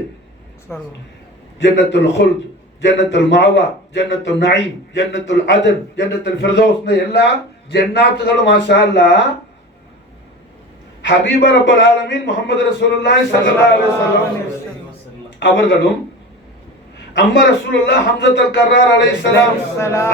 ஜன்னத்துல் ஹுல்த், ஜன்னத்துல் மாவா, ஜன்னத்துல் நயீம், ஜன்னத்துல் அதன், ஜன்னத்துல் ஃபிர்தௌஸ், எல்லா ஜன்னாத்துகளும் மாஷா அல்லாஹ் ஹபீப ரப்பல் ஆலமீன் முஹம்மது ரசூலுல்லாஹி ஸல்லல்லாஹு அலைஹி வஸல்லம் அவர்களும், அம்மா ரசூலுல்லாஹ் ஹம்ஸத்துல் கர்ரார் அலைஹிஸ்ஸலாம்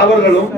அவர்களும்,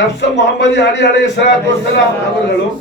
நஃப்ஸ முஹம்மதி அலி அலைஹிஸ்ஸலாத்து வஸ்ஸலாம் அவர்களும்,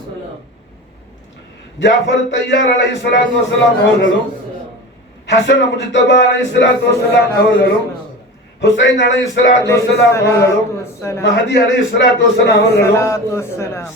ஜாஃபர் தையார் அலைஹிஸ்ஸலாத்து வஸ்ஸலாம் அவர்களும், ஹசன் முஜ்தபா அலைஹிஸ்ஸலாத்து வஸ்ஸலாம் அவர்களும், ஹுசைன் அலைஹிஸ்ஸலாத்து வஸ்ஸலாம் அவர்களும், மஹதி அலைஹிஸ்ஸலாத்து வஸ்ஸலாம் அவர்களும்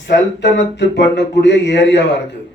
சல்தனத் பண்ணக்கூடிய ஏரியாவா இருக்குது.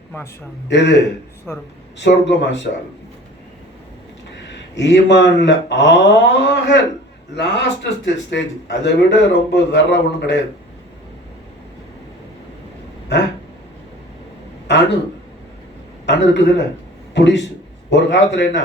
எது? சொர்க்கம். மாஷா அல்லாஹ். ஈமான்ல ஆக லாஸ்ட் ஸ்டேஜ், அதை விட ரொம்ப தர்றா ஒண்ணும் கிடையாது. அணு அணு இருக்குதுல்ல, புடிஸ். ஒரு காலத்துல என்ன,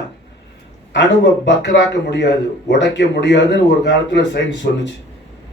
அணுவை பக்கராக்க முடியாது, உடைக்க முடியாதுன்னு ஒரு காலத்துல சயின்ஸ் சொன்னுச்சு.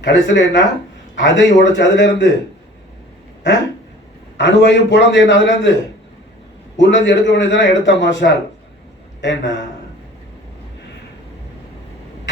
கடைசியில் என்ன, அதை உடைச்சு அதுல இருந்து அணுவையும் புலந்து என்ன அதுல இருந்து உள்ளது எடுக்க வேண்டியதுனா எடுத்தா. மாஷால் என்ன,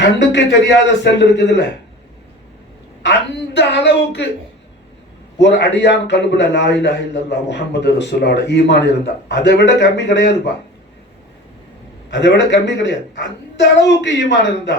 கண்ணுக்கு தெரியாத செல் இருக்குதுல்ல, அந்த அளவுக்கு ஒரு அடியான் கல்புல லா இலாஹ இல்லல்லாஹ் முஹம்மது ரசூலுல்லாஹ் ஈமான் இருந்தா அதை விட கம்மி கிடையாதுப்பா, அதை விட கம்மி கிடையாது. அந்த அளவுக்கு ஈமான் இருந்தா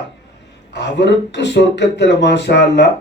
அவருக்கு சொர்க்கத்தில் மாஷா அல்லாஹ்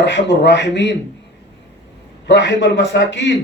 அர்ஹமுர் ராஹிமீன், ராஹிமல் மசாகீன்,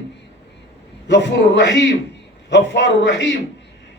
கஃபூருர் ரஹீம், கஃபாருர் ரஹீம்,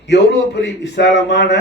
எவ்வளவு பெரிய விசாலமான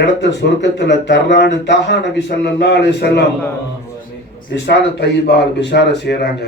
இடத்த சொர்க்கத்தில் தர்றான்னு தாஹா நபி ஸல்லல்லாஹு அலைஹி வஸல்லம் லிசான தய்யிபால் பிஷார செய்றாங்க.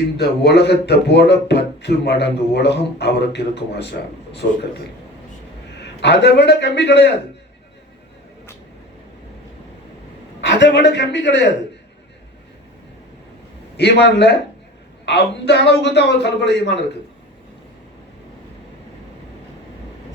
இந்த உலகத்தை போல 10 மடங்கு உலகம் அவருக்கு இருக்கும் மாஷா அல்லாஹ் சொர்க்கத்தில். அதை விட கம்மி கிடையாது, அதை விட கம்மி கிடையாது. ஈமான்ல அந்த அளவுக்கு தான் அவர் கல்புல ஈமான் இருக்கு.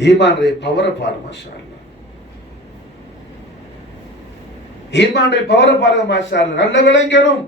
ஈமானுடைய பவரை பாரு மாஷா அல்லாஹ், ஈமானுடைய பவரை பாருங்க மாஷா அல்லாஹ். நல்ல விளங்கணும்,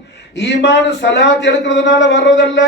ஈமான் சலாத் எடுக்கிறதுனால வர்றதல்ல.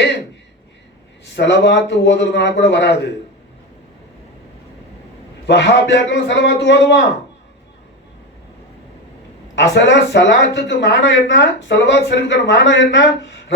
ஏன் சலவாத்து ஓதுறதுனால கூட வராது. வஹாபியாக்களும் சலவாத்து ஓதுவான். அசலா சலாத்துக்கு மானா என்ன, சலவாத் ஷரீஃப்க்கு மானா என்ன,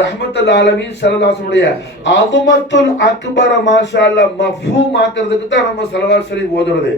ரஹ்மத்துல் ஆலமீன் ஸல்லல்லாஹு அலைஹி வஸல்லம் அஸமத்துல் அக்பர மாஷா அல்லாஹ் மஃஹூம் ஆக்கிறதுக்கு தான் நம்ம சலவாத் ஷரீஃப் ஓதுறது.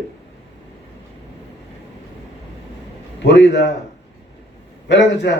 புரியுதா? விளங்குச்சா?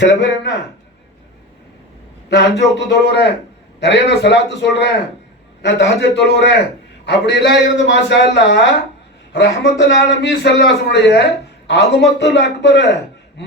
சில பேர் என்ன, நான் 5 வக்து தொழுகிறேன், நிறைய நான் சலாத்து சொல்றேன், நான் தஹஜ்ஜத் தொழுகிறேன், அப்படி எல்லாம் இருந்து மாஷா அல்லாஹ் ரஹ்மத்துல் ஆலமீன் ஸல்லல்லாஹு அலைஹி வஸல்லம் அஸமத்துல் அக்பர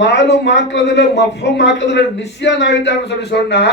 மாலூம் ஆக்குறதுல மஃஹூம் ஆக்குறதுல நிஸ்யான் ஆயிட்டான்னு சொல்லி சொன்னா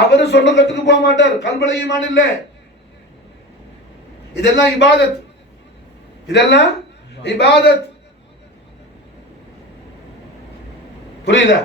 அவரு சொன்னதுக்கு போக மாட்டார். கல்புல ஈமான் இல்ல. இதெல்லாம் இபாதத், இதெல்லாம் இபாதத். புரியுதா?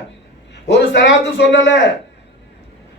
ஒரு சலாத்து சொல்லல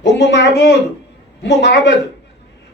உம்மு மஅபூத், உம்மு மஅபத்,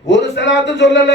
ஒரு சலாத்து சொல்லல.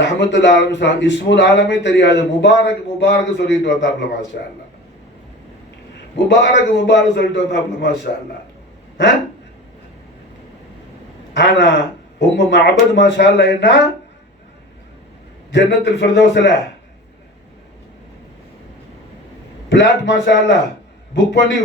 ரஹ்மத்துல் ஆலமீன் இஸ்முல் ஆலமே தெரியாது, முபாரக் முபாரக் சொல்லிட்டு வந்தாப்ல மாஷா அல்லாஹ். முபாரக் முபாரக் சொல்லிட்டு வந்தாப்ல மாஷா அல்லாஹ். ஆனா உம்மு மஅபத் மாஷா அல்லாஹ் என்ன, ஜன்னத்துல் ஃபிர்தௌஸ்ல பிளாட் மாஷா அல்லாஹ் புக் பண்ணி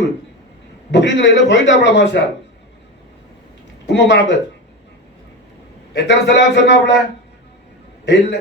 புக்கிங் ரயில போயிட்டாப்ல மாஷா அல்லாஹ். உம்மு மஅபத் எத்தனை சலாத் சொன்னாப்ல? இல்ல.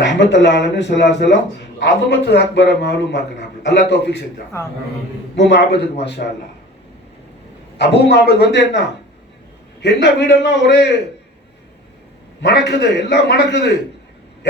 ரஹ்மத்துல் ஆலமீன் ஸல்லல்லாஹு அலைஹி வஸல்லம் அஸமத்துல் அக்பர மாலூம் ஆக்குனாப்ல. அல்லாஹ் தௌஃபீக் செஞ்சான். உம்மு மஅபத்துக்கு மாஷா அல்லாஹ். அபூ மஅபத் வந்து என்ன வீடெல்லாம் ஒரே மணக்குது, எல்லாம் மணக்குது,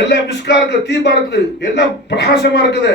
எல்லாம் மிஸ்கா இருக்குது, தீபா இருக்குது, எல்லாம் பிரகாசமா இருக்குது.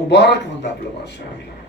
முபாரக் வந்தாப்ல மாஷா அல்லாஹ்.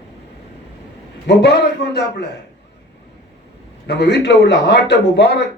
முபாரக் வந்தாப்புல. நம்ம வீட்டுல உள்ள ஆட்டை முபாரக்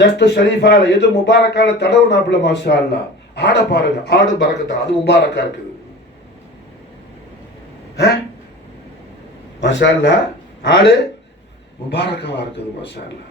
தஸ்து ஷரீஃபால எது முபாரக்கால தடவுனாப்புல மாஷா அல்லாஹ். ஆட பாருங்க, ஆடு பறக்கத்தா, அது முபாரக்கா இருக்குது. மாஷா அல்லாஹ், ஆடு முபாரக்காவா இருக்குது மாஷா அல்லாஹ்.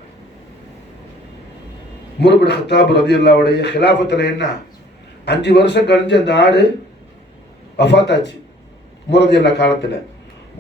உமர் இப்னு கத்தாப் ரலியல்லாஹு அன்ஹு খিলাফத்துல என்ன 5 வருஷம் கழிஞ்சு அந்த ஆடு வஃபாத் ஆச்சு. உமர் ரலியல்லாஹு காலத்துல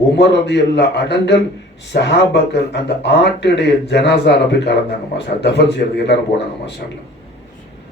உமர் ரலியல்லாஹு அடங்கல் சஹாபாக்கள் அந்த ஆட்டுடைய ஜனாசால போய் கலந்தாங்க மாஷா. தஃபன் செய்யறதுக்கு எல்லாரும் போனாங்க மாஷா அல்லாஹ்.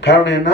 காரணம் என்ன?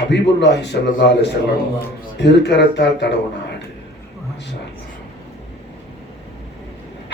ஹபீபுல்லாஹி ஸல்லல்லாஹு அலைஹி வஸல்லம் திருக்கரத்தால் தடவுன ஆடு மாஷா அல்லாஹ்.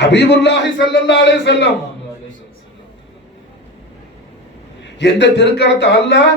ஹபீபுல்லாஹி ஸல்லல்லாஹு அலைஹி வஸல்லம் எந்த திருக்கரத்தை அல்லாஹ்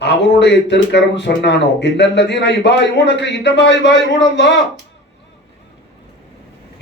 அவனுடைய திருக்கரம் சொன்னானோ, இன்னல்லதீன யுபாயிஊனக இன்னமா யுபாயிஊனல்லாஹ்,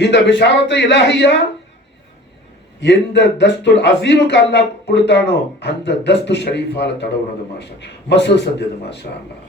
இந்த பிஷாரத்தை இலாஹியா எந்த தஸ்துல் அசீமுக்கு அல்லாஹ் கொடுத்தானோ அந்த தஸ்து ஷரீஃபால தடவுனது மாஷா, மசூ செஞ்சது மாஷா அல்லாஹ்.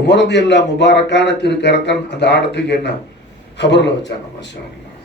உமர் ரலியல்லாஹு முபாரக்கான திருக்கரத்தன் அந்த ஆடத்துக்கு என்ன கபர்ல வச்சாங்க மாஷா அல்லாஹ்.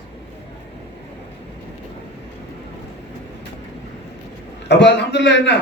அப்ப அல்ஹம்துலில்லாஹ் என்ன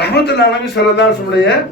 ரஹ்மத்துல் ஆலமீன் ஸல்லல்லாஹு அலைஹி வஸல்லம்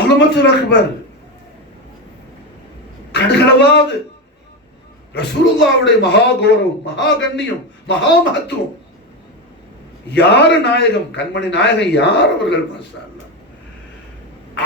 அல்மத்துல் அக்பர் கடகளவாது ரசூலுல்லாஹ்வுடைய மகா கௌரவம், மகா கண்ணியம், மகா மகத்துவம். யாரு நாயகம், கண்மணி நாயகம் யார் அவர்கள் மாஷா அல்லாஹ்.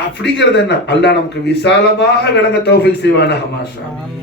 அப்படிங்கிறது என்ன அல்லாஹ் நமக்கு விசாலமாக விளங்க தௌஃபீக் செய்வானாக மாஷா அல்லாஹ்.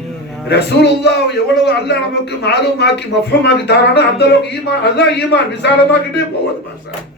ரசூலுல்லாஹ் எவ்வளவு அல்லாஹ் நமக்கு மாலூமாக்கி மஃஹூமாக்கி தரானோ அந்த அளவுக்கு ஈமான், அல்லாஹ் ஈமான் விசாலமாக்கிட்டே போவது மாஷா அல்லாஹ்.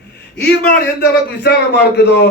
ஈமான் எந்த அளவுக்கு விசாலமா இருக்குதோ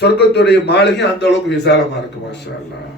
சொர்க்கத்துடைய மாளிகை அந்த அளவுக்கு விசாலமா இருக்கு மாஷா அல்லாஹ்.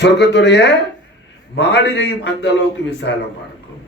சொர்க்கத்துடைய மாளிகையும் அந்த அளவுக்கு விசாலமா இருக்கும்.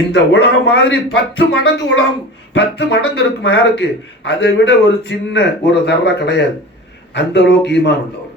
இந்த உலகம் மாதிரி 10 மடங்கு உலகம், 10 மடங்கு இருக்குமா யாருக்கு? அதை விட ஒரு சின்ன ஒரு தர்றா கிடையாது. அந்த அளவுக்கு ஈமான் உள்ளவர்.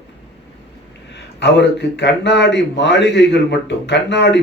அவருக்கு கண்ணாடி மாளிகைகள் மட்டும், கண்ணாடி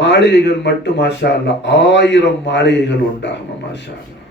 மாளிகைகள் மட்டும் மாஷா அல்லாஹ் 1000 மாளிகைகள் உண்டாகும் மாஷா அல்லாஹ்.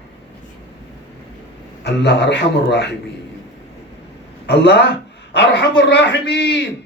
அல்லாஹ் அர்ஹமுர் ராஹிமீன், அல்லாஹ் அர்ஹமுர் ராஹிமீன்.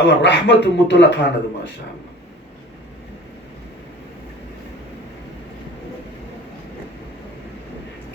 அவர் ரஹ்மத்து முத்லகானது மாஷா அல்லாஹ்.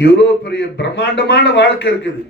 இவ்வளவு பெரிய பிரம்மாண்டமான வாழ்க்கை இருக்குது.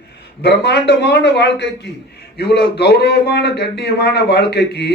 பிரம்மாண்டமான வாழ்க்கைக்கு, இவ்வளவு கௌரவமான கண்ணியமான வாழ்க்கைக்கு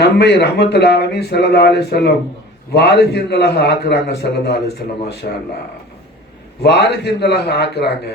நம்மை ரஹ்மத்துல் ஆலமீன் ஸல்லல்லாஹு அலைஹி வஸல்லம் வாரிசுகளாக ஆக்குறாங்க. ஸல்லல்லாஹு அலைஹி வஸல்லம் மாஷா அல்லாஹ் வாரிசுகளாக ஆக்குறாங்க.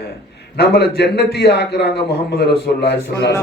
நம்மள ஜன்னத்தி ஆக்குறாங்க. முஹம்மது ரசூலுல்லாஹி ஸல்லல்லாஹு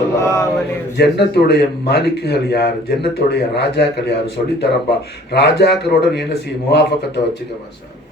அலைஹி வஸல்லம் ஜன்னத்துடைய மாலிக்குகள் யார், ஜன்னத்துடைய ராஜாக்கள் யார் சொல்லி தரம்பா. ராஜாக்களோட என்ன செய்ய முவாஃபகத்தை வச்சுக்க மாஷா அல்லாஹ்.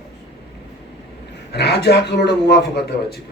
ராஜாக்களோட முவாஃபகத்தை வச்சுக்க.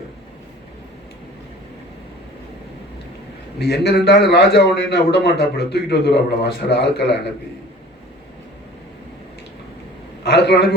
நீ எங்க நின்றாலும் ராஜா உடனே விட மாட்டாப்புல, தூக்கிட்டு வந்துடுவாப்புல மாஷா. ஆட்களை அனுப்பி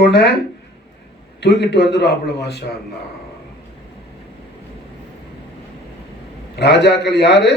உடனே தூக்கிட்டு வந்துடுவாப்புல மாஷா அல்லாஹ். ராஜாக்கள் யாரு?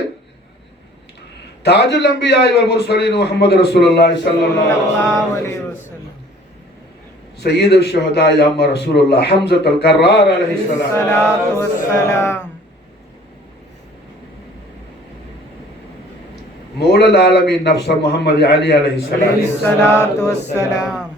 தாஜுல் அன்பியா வல் முர்சலீன் முஹம்மது ரசூலுல்லாஹி ஸல்லல்லாஹு அலைஹி வஸல்லம், சய்யிது ஷுஹதா யாம ரசூலுல்லாஹ் ஹம்ஸத்துல் கர்ரார் அலைஹி ஸலாத்து வஸ்ஸலாம், மௌலல் ஆலமீன் நஃப்ஸ முஹம்மது அலி அலைஹி ஸலாத்து வஸ்ஸலாம்,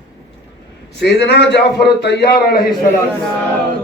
சையதுனா ஜாஃபர் தய்யார் அலைஹி ஸலாத்து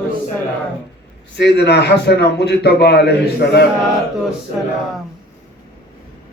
வஸ்ஸலாம், سيدنا حسن مجتبى عليه الصلاة والسلام،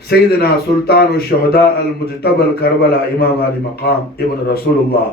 سيدنا سلطان الشهداء المجتبى الكربلاء إمام علي مقام ابن رسول الله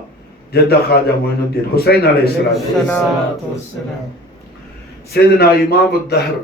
جد خواجہ معین الدین حسین علیہ الصلاة والسلام، سيدنا إمام الدهر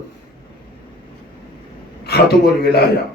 ختم الولاية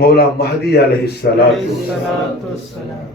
مولا مهدي عليه الصلاة والسلام.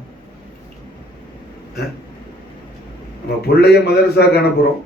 நம்ம பிள்ளைய மதரசாக்கு அனுப்புறோம்.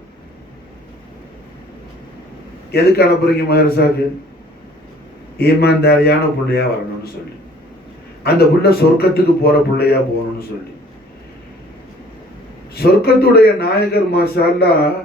எதுக்கு அனுப்புறீங்க மதரசாக்கு? ஈமான்தாரியான பிள்ளையா வரணும்னு சொல்லி, அந்த பிள்ளை சொர்க்கத்துக்கு போற பிள்ளையா போகணும்னு சொல்லி. சொர்க்கத்துடைய நாயகர் மாஷா அல்லாஹ்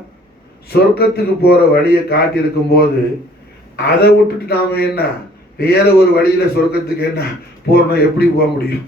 சொர்க்கத்துக்கு போற வழியை காட்டியிருக்கும் போது அதை விட்டுட்டு நாம என்ன வேற ஒரு வழியில சொர்க்கத்துக்கு என்ன போறோம்? எப்படி போக முடியும்?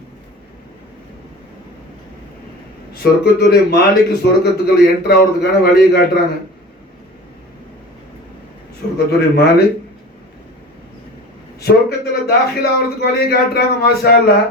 சொர்க்கத்துடைய மாலிக்கு சொர்க்கத்துக்குள்ள என்ட்ரு ஆகிறதுக்கான வழியை காட்டுறாங்க. சொர்க்கத்துடைய மாலிக் சொர்க்கத்துல தாখিল ஆகிறதுக்கு வழியை காட்டுறாங்க. மாஷா அல்லாஹ்.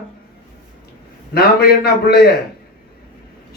நாம என்ன பிள்ளைய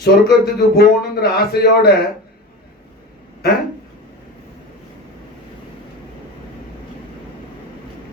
சொர்க்கத்துக்கு போகணுங்கிற ஆசையோட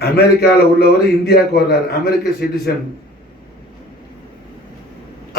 அமெரிக்காவில் உள்ளவர் இந்தியாவுக்கு வர்றாரு, அமெரிக்க சிட்டிசன்.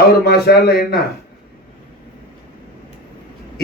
அவர் மாஷா அல்லாஹ் என்ன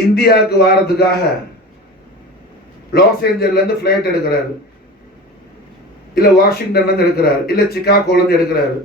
இந்தியாவுக்கு வாரதுக்காக லாஸ் ஏஞ்சல்ல இருந்து ஃபிளைட் எடுக்கிறாரு, இல்ல வாஷிங்டன்ல இருந்து எடுக்கிறாரு, இல்ல சிகாகோல இருந்து எடுக்கிறாரு.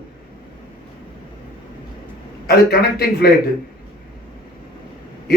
அது கனெக்டிங் ஃபிளைட்.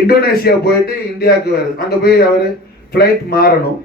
இந்தோனேஷியா போயிட்டு இந்தியாவுக்கு வருது. அங்க போய் அவரு ஃபிளைட் மாறணும்,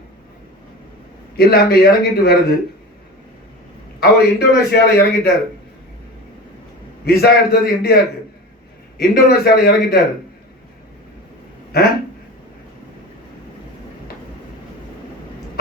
இல்ல அங்க இறங்கிட்டு வருது. அவர் இந்தோனேஷியாவில் இறங்கிட்டாரு, விசா எடுத்தது இந்தியாவுக்கு, இந்தோனேஷியாவில் இறங்கிட்டாரு.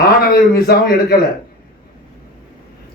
ஆனவர்கள் விசாவும் எடுக்கல.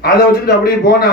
அதை வச்சுக்கிட்டு அப்படியே போனா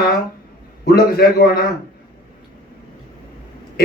உள்ளக்கு சேர்க்குவானா?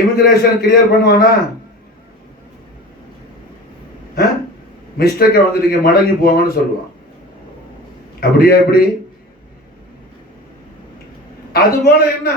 இமிகிரேஷன் கிளியர் பண்ணுவானா? மிஸ்டேக்க வந்துட்டீங்க மடங்கி போவாங்கன்னு சொல்லுவான். அப்படியா? எப்படி? அதுபோல என்ன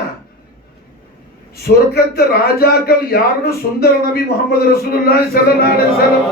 சொர்க்கத்து ராஜாக்கள் யாருன்னு சுந்தர நபி முகமது ரசூலுல்லாஹி ஸல்லல்லாஹு அலைஹி வஸல்லம்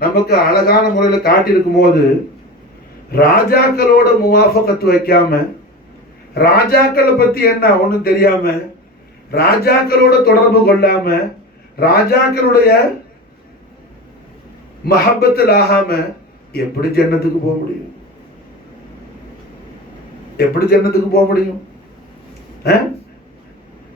நமக்கு அழகான முறையில் காட்டியிருக்கும் போது ராஜாக்களோட முவாஃபகத்து வைக்காம, ராஜாக்களை பத்தி என்ன ஒன்றும் தெரியாம, ராஜாக்களோட தொடர்பு கொள்ளாம, ராஜாக்களுடைய மஹப்பத்தில் ஆகாம எப்படி ஜன்னத்துக்கு போக முடியும்? எப்படி ஜன்னத்துக்கு போக முடியும்?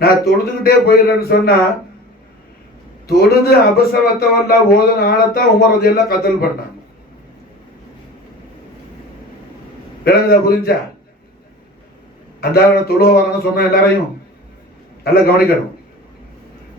நான் தொழுதுகிட்டே போயிடுறேன்னு சொன்னா, தொழுது அபசவத்தவல்லா ஓதன ஆளத்தான் உமர் ரலியல்லாஹு கத்தல் பண்ணாங்க. விளங்குதா? புரிஞ்சா? அந்த தொழுவ வரணும்னு சொன்ன எல்லாரையும் நல்லா கவனிக்கணும்.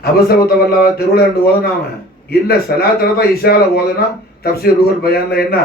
அபசவத்தவல்லா தெருவில் ரெண்டு ஓதனாம இல்ல, சலாத்துல தான் இஷால ஓதனா. தப்சீர் ரூஹுல் பயான்ல என்ன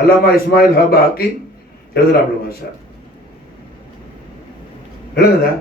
அல்லாமா இஸ்மாயில் ஹபாக்கி எழுதுறாப்ல. மாஷா விளங்குதா?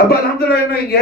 அப்ப அல்ஹம்துலில்லாஹ் என்ன இங்க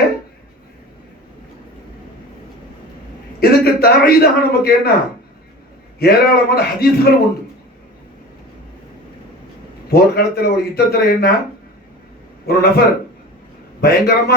இதுக்கு தாயீதாக நமக்கு என்ன ஏராளமான ஹதீஸ்களும் உண்டு. போர்க்களத்தில் ஒரு யுத்தத்தில் என்ன ஒரு நபர் பயங்கரமா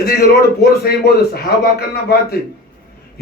எதிரிகளோடு போர் செய்யும் போது சஹாபாக்கள்லாம் பார்த்து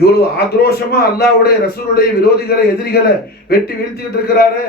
இவ்வளவு ஆக்ரோஷமா அல்லாஹ்வுடைய ரசூலுடைய விரோதிகளை எதிரிகளை வெட்டி வீழ்த்திக்கிட்டு இருக்கிறாரு,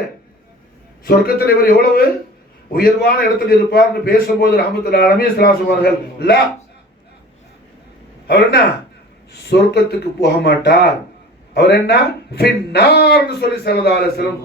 சொர்க்கத்தில் இவர் எவ்வளவு உயர்வான இடத்தில் இருப்பார்னு பேசும்போது ரஹ்மத்துல்லாஹி அலைஹி ஸல்லல்லாஹு அவர்கள் லா, அவர் என்ன சொர்க்கத்துக்கு போக மாட்டார், அவர் என்ன ஃபின்னார்னு சொல்லி ஸல்லல்லாஹு அலைஹி வஸல்லம்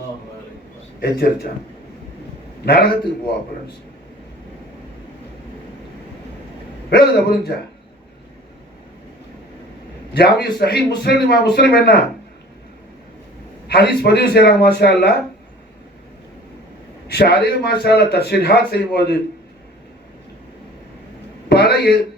எச்சரிச்சாங்க. நரகத்துக்கு போவார். விளங்குதா? புரிஞ்சா? ஜாமி சஹீஹ் முஸ்லிம் என்ன ஹதீஸ் பதிவு செய்யறாங்க. மாஷா அல்லாஹ். ஷாரி மாஷா அல்லாஹ் தஃசீஹாத் செய்யும் போது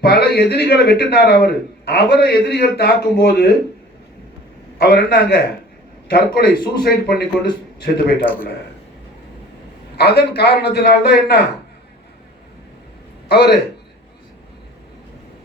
பல எதிரிகளை வெட்டினார். அவரை எதிரிகள் தாக்கும் போது அவர் என்னங்க தற்கொலை சூசைட் பண்ணி கொண்டு செத்து போயிட்டாப்புல. அதன் காரணத்தினால்தான் என்ன அவரு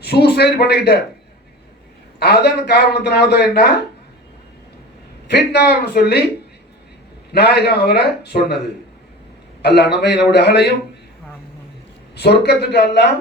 சூசைட் பண்ணிக்கிட்டார். அதன் காரணத்தினால்தான் என்ன ஃபின்னார்னு சொல்லி நாயகம் அவரை சொன்னது. அல்லாஹ் நம்மை நம்முடைய அகலையும் சொர்க்கத்துக்கு அல்லாஹ்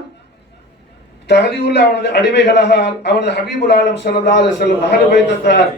தகுதியுள்ள அவனது அடிமைகளாக அவனது ஹபீபுல் ஆலம் ஸல்லல்லாஹு அலைஹி வஸல்லம் அஹ்லு பைத்தத்தார்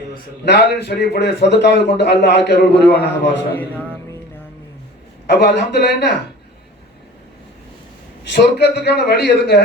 நாலின் ஷரீஃபுடைய சதகாவை கொண்டு அல்லாஹ் ஆக்கி அருள் புரிவானாக. மாஷா அல்லாஹ். அப்ப அல்ஹம்துலில்லாஹ் என்ன சொர்க்கத்துக்கான வழி எதுங்க?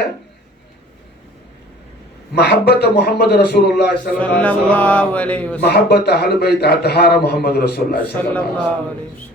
மஹப்பத் முஹம்மது ரசூலுல்லாஹி ஸல்லல்லாஹு அலைஹி வஸல்லம், மஹப்பத் அஹ்லு பைத் அத்ஹார முஹம்மது ரசூலுல்லாஹி ஸல்லல்லாஹு அலைஹி வஸல்லம்.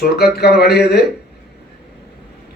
சொர்க்கத்துக்கான வழி எது?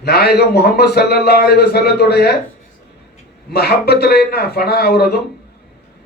நாயகம் முஹம்மது ஸல்லல்லாஹு அலைஹி வஸல்லத்துடைய மஹப்பத்துல என்ன ஃபனா ஆவறதும்,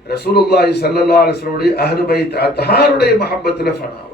ரசூலுல்லாஹி ஸல்லல்லாஹு அலைஹி வஸல்லம் அஹ்லு பைத் அத்ஹாருடைய மஹப்பத்துல ஃபனா ஆவறது.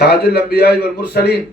தாஜுல் அன்பியா வல் முர்சலீன்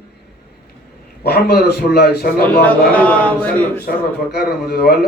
முஹம்மது ரசூலுல்லாஹி ஸல்லல்லாஹு அலைஹி வஸல்லம் ஷரஃப கர்ரம ஜவால.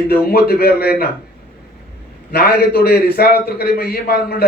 இந்த உம்மத்து பேர்ல என்ன நாயகத்துடைய ரிசாலத்துல் கரீம ஈமான் கொண்ட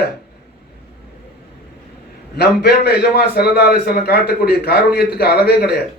நம் பேர்ல எஜமா ஸல்லல்லாஹு அலைஹி வஸல்லம் காட்டக்கூடிய காருண்யத்துக்கு அளவே கிடையாது.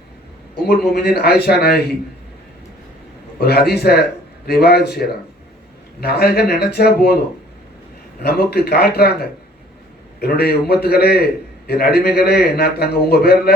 உம்முல் முஃமினீன் ஆயிஷா நாயகி ஒரு ஹதீஸை ரிவாயத் செய்கிறாங்க. நாயகன் நினைச்சா போதும், நமக்கு காட்டுறாங்க, என்னுடைய உம்மத்துகளே, என் அடிமைகளே, நான் தாங்க உங்கள் பேரில்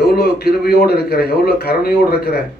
எவ்வளோ கிருபையோடு இருக்கிறேன், எவ்வளோ கருணையோடு இருக்கிறேன்,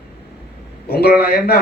உங்களை நான் என்ன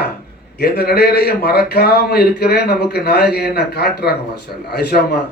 எந்த நிலையிலையும் மறக்காமல் இருக்கிறேன், நமக்கு நாயகன் என்ன காட்டுறாங்க. மாஷா அல்லாஹ். ஆயிஷாமா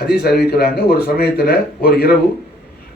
ஹதீஸ் அறிவிக்கிறாங்க, ஒரு சமயத்தில் ஒரு இரவு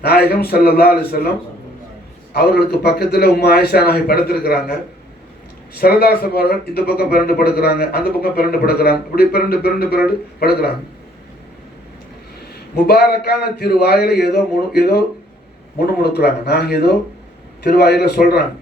நாயகம் ஸல்லல்லாஹு அலைஹி வஸல்லம் அவர்களுக்கு பக்கத்தில் உம்மா ஆயிஷா நாயகி படுத்திருக்கிறாங்க. சரதாசம் அவர்கள் இந்த பக்கம் பிறண்டு படுக்கிறாங்க, அந்த பக்கம் பிறண்டு படுக்கிறாங்க, இப்படி பிறண்டு பிறண்டு பிறண்டு படுக்கிறாங்க. முபாரக்கான திருவாயில ஏதோ முணுமுணுக்கிறாங்க. நாங்கள் ஏதோ திருவாயில சொல்றாங்க,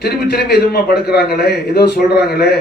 திரும்பி திரும்பி எதுவுமா படுக்கிறாங்களே, ஏதோ சொல்றாங்களே,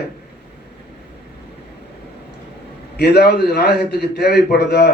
ஏதாவது நாயகத்துக்கு தேவைப்படுதா,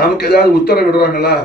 நமக்கு ஏதாவது உத்தரவிடுறாங்களா,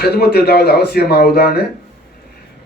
ஹிதமத் ஏதாவது அவசியமாகுதான்னு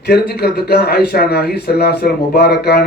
தெரிஞ்சுக்கிறதுக்காக ஆயிஷா நாயகி ஸல்லல்லாஹு அலைஹி வஸல்லம் முபாரக்கான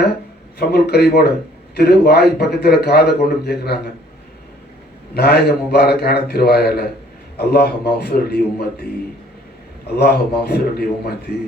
ஃபமுல் கரீமோட திருவாய் பக்கத்தில் காதை கொண்டு கேட்குறாங்க. நாயக முபாரக்கான திருவாயால அல்லாஹு மஃபிர் லி உம்மதி, அல்லாஹு மஃபிர் லி உம்மதி,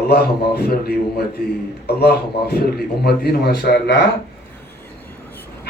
அல்லாஹு மஃபிர் லி உம்மதி, அல்லாஹு மஃபிர் லி உம்மதின்னு மாஷா அல்லாஹ்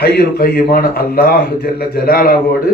ஹய்யுல் கய்யூமான அல்லாஹ் ஜல்ல ஜலாலாவோடு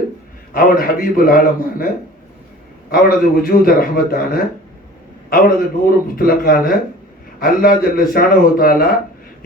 அவன் ஹபீபுல் ஆலமான அவனது வஜூத ரஹ்மத்தான அவனது நூறு முத்தலக்கான அல்லாஹ் ஜல்ல ஷானஹு தஆலா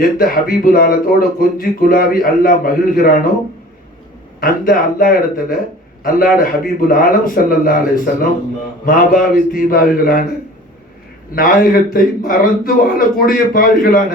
எந்த ஹபீபுல் ஆலத்தோட கொஞ்சி குலாவி அல்லாஹ் மகிழ்கிறானோ அந்த அல்லாஹ் இடத்துல அல்லாஹ்ட ஹபீபுல் ஆலம் ஸல்லல்லாஹு அலைஹி வஸல்லம் மாபாவி தீபாவிகளான நாயகத்தை மறந்து வாழக்கூடிய பாவிகளான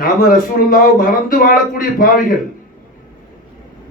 நாம ரசூலுல்லாஹ் மறந்து வாழக்கூடிய பாவிகள்,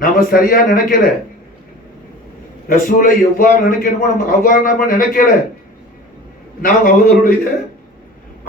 நாம சரியா நினைக்கல, ரசூலை எவ்வாறு நினைக்கணுமோ நம்ம அவ்வாறு நாம நினைக்கல, நாம் அவர்களுடைய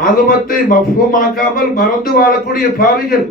ஆகமத்தை மஃபூமாக்காமல் மறந்து வாழக்கூடிய பாவிகள்,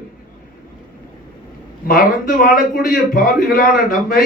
மறந்து வாழக்கூடிய பாவிகளான நம்மை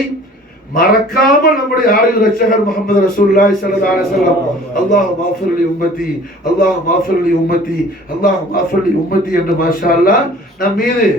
மறக்காமல் நம்முடைய ஆயுள் ரட்சகர் முஹம்மது ரசூலுல்லாஹி ஸல்லல்லாஹு அலைஹி வஸல்லம் அல்லாஹ் மஃபிர் லி உம்மதி, அல்லாஹ் மஃபிர் லி உம்மதி, அல்லாஹ் மஃபிர் லி உம்மதி என்று மாஷா அல்லாஹ் நம் மீது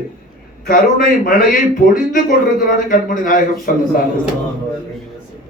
கருணை மழையை பொழிந்து கொண்டிருக்கிறாங்க கண்மணி நாயகம் ஸல்லல்லாஹு அலைஹி வஸல்லம்.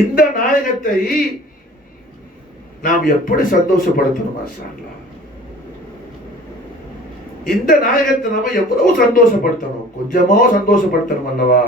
இந்த நாயகத்தை நாம் எப்படி சந்தோஷப்படுத்தணும் மாஷா அல்லாஹ்? இந்த நாயகத்தை நாம எவ்வளவு சந்தோஷப்படுத்தணும், கொஞ்சமா சந்தோஷப்படுத்தணும் அல்லவா?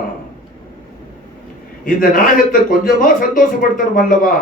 இந்த நாயகத்தை கொஞ்சமா சந்தோஷப்படுத்தணும் அல்லவா?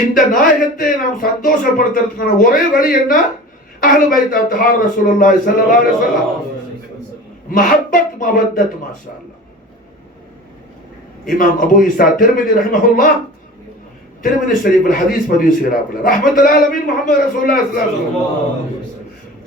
இந்த நாயகத்தை நாம் சந்தோஷப்படுத்துறதுக்கான ஒரே வழி என்ன? அஹ்லு பைத் அத்ஹார் ரசூலுல்லாஹி ஸல்லல்லாஹு அலைஹி வஸல்லம் மஹப்பத் மவத்தத் மாஷா அல்லாஹ். இமாம் அபூ ஈசா திர்மிதி ரஹ்மஹுல்லாஹ் திருமதி ஷரீஃபில் ஹதீஸ் பதிவு செய்கிறார்கள். ரஹ்மத்துல் ஆலமீன் முஹம்மது ரசூலுல்லாஹி ஸல்லல்லாஹு அலைஹி வஸல்லம்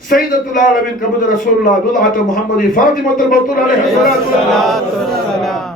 சையதுல் ஆலமீன் கபது ரசூலுல்லாஹ் துல்ஹத் முஹம்மதி ஃபாத்திமத்துல் பத்தூல் அலைஹி ஸலாத்து வஸலாம்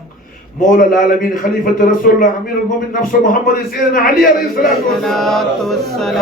மௌலா العالمين خليفة رسول الله أمير المؤمنين نفس محمد سيدنا علي عليه الصلاة والسلام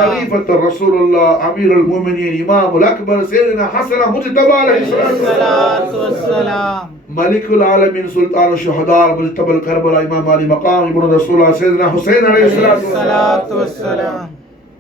خليفة رسول الله أمير المؤمنين إمام الأكبر سيدنا حسن مجتبى عليه الصلاة والسلام ملك العالمين سلطان الشهداء مجتبى الكربلاء إمام علي مقام ابن رسول الله سيدنا حسين عليه الصلاة والسلام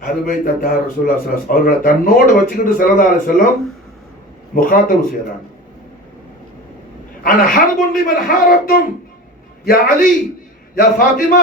அஹ்லு பைத் அத்ஹார் ரசூலுல்லாஹி ஸல்லல்லாஹு அலைஹி வஸல்லம் அவர்களை தன்னோடு வச்சுக்கிட்டு ஸல்லல்லாஹு அலைஹி வஸல்லம் முகாத்தபு செய்றாங்க. அன ஹர்புன் லிமன் ஹாரப்தும் யா அலி யா ஃபாத்திமா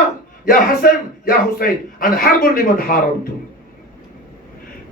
யா ஹசன் யா ஹுசைன் அன ஹர்புன் லிமன் ஹாரப்தும்,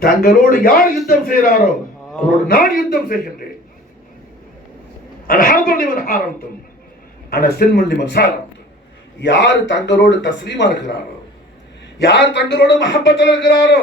தங்களோடு யார் யுத்தம் செய்கிறாரோ அவரோடு நான் யுத்தம் செய்கின்றேன். அன ஹர்புன் லிமன் ஹாரப்தும் அன சின்முன் லிமன் சாரப்தும், யார் தங்களோடு தஸ்லீமா இருக்கிறாரோ, யார் தங்களோட மஹப்பத்தில் இருக்கிறாரோ,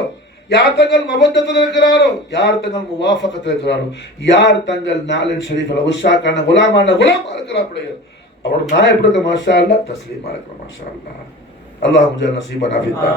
யார் தங்கள் மவத்தத்தில் இருக்கிறாரோ, யார் தங்கள் முவாஃபகத்தில் இருக்கிறாரோ, யார் தங்கள் நாலின் ஷரீஃபில் உஷாக்கான குலாமா இருக்கிறார்களோ அவரோட நான் எப்படி இருக்க மாஷா அல்லாஹ் தஸ்லீமா இருக்கிற மாஷா அல்லாஹ். அல்லாஹ் முஜா நசீபனா ஃபித்தா.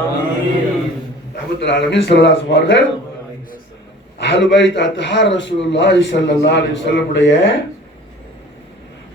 ரஹ்மத்துல் ஆலமீன் ஸல்லல்லாஹு அலைஹி அவர்கள் அஹ்லு பைத் அத்ஹார் ரசூலுல்லாஹி ஸல்லல்லாஹு அலைஹி வஸல்லம் உடைய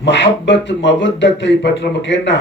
மஹப்பத் மவத்தத்தை பற்றி நமக்கு என்ன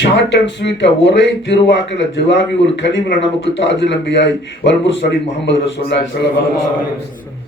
ஷார்ட் அண்ட் ஸ்வீட்டா ஒரே திருவாக்கில் ஜவாமி ஒரு கலிமில நமக்கு தாஜுல் அம்பியாய் வல் முர்சலீன் முஹம்மது ரசூலுல்லாஹி ஸல்லல்லாஹு அலைஹி வஸல்லம்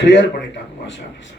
கிளியர் பண்ணிட்டாங்க மாஷா அல்லாஹ்.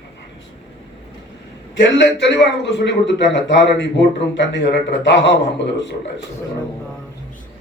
தெளிவா நமக்கு சொல்லி கொடுத்துட்டாங்க. தாரணி போற்றும் தண்ணி இரட்டுற தாஹா முஹம்மது ரசூலுல்லாஹி ஸல்லல்லாஹு அலைஹி வஸல்லம்.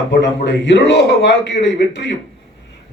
அப்போ நம்முடைய இருலோக வாழ்க்கையுடைய வெற்றியும்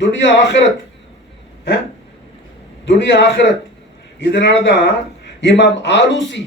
துனியா ஆகிரத் துனியா ஆகிரத். இதனால தான் இமாம் ஆலூசி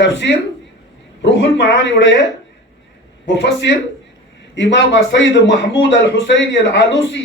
தப்சீர் ரூஹுல் மஆனியுடைய முஃபஸ்ஸிர் இமாம் சையத் மஹ்மூத் அல் ஹுசைனி அல் ஆலூசி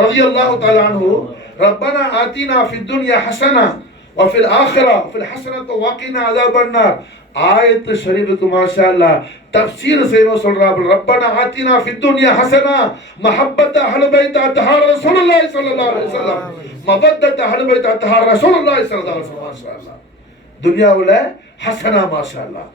ரலியல்லாஹு தஆலா அன்ஹு ரப்பனா ஆத்தினா ஃபித் துன்யா ஹஸனா وفي الآخرة في الحسنة وقنا عذاب النار ஆயத்து ஷரீஃபுக்கு மாஷா அல்லாஹ் தஃப்சீர் செய்யணும் சொல்றாங்க. ரப்பனா ஆத்தினா ஃபித் துன்யா ஹஸனா மஹப்பத் அஹ்லு பைத் அத்ஹார் ரசூலுல்லாஹி ஸல்லல்லாஹு அலைஹி வஸல்லம் மவத்தத் அஹ்லு பைத் அத்ஹார் ரசூலுல்லாஹி ஸல்லல்லாஹு அலைஹி வஸல்லம். மாஷா அல்லாஹ் துன்யாவுல ஹஸனா மாஷா அல்லாஹ்,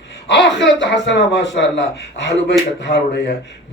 ஆகிரத் ஹஸனா மாஷா அல்லாஹ், அஹ்லு பைத் அத்ஹாருடைய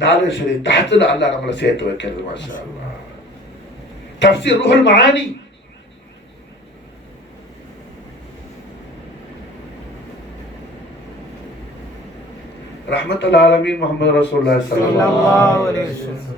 நாலு ஷரீஃப் தஹத்துல அல்லாஹ் நம்மளை சேர்த்து வைக்கிறது மாஷா அல்லாஹ். தஃப்சீர் ரூஹுல் மஆனி. रहमतुल आलमीन मोहम्मद रसूलुल्लाह सल्लल्लाहु अलैहि वसल्लम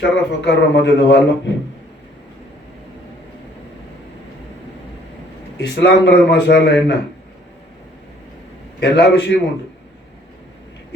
शरफ करम मजद वालों. இஸ்லாம்ங்கிறது மசாலா என்ன? எல்லா விஷயமும் உண்டு.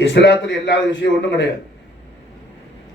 இஸ்லாத்தில் எல்லா விஷயம் ஒன்றும் கிடையாது.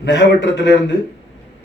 நெகவற்றத்திலிருந்து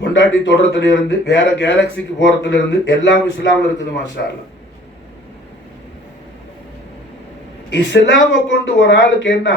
பொண்டாட்டி தொடரத்திலிருந்து வேற கேலக்சிக்கு போறதிலிருந்து எல்லாம் இஸ்லாம்ல இருக்குது மசாலா. இஸ்லாமை கொண்டு ஒரு ஆளுக்கு என்ன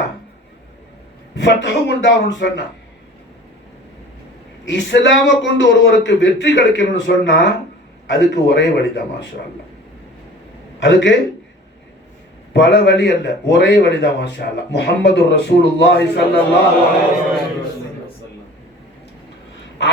ஃபத்ஹும் உண்டாகும்னு சொன்னா, இஸ்லாமை கொண்டு ஒருவருக்கு வெற்றி கிடைக்கணும்னு சொன்னா அதுக்கு ஒரே வழிதான் மாஷா அல்லாஹ். அதுக்கு பல வழி அல்ல, ஒரே வழிதான் மாஷா அல்லாஹ். முஹம்மது ரசூலுல்லாஹி ஸல்லல்லாஹு அலைஹி வஸல்லம்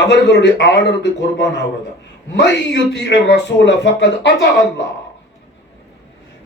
அவர்களுடைய ஆர்டருக்கு குர்பான் ஆவறதா. மை யுதீர் ரசூல ஃபக்கத் அதா அல்லாஹ்.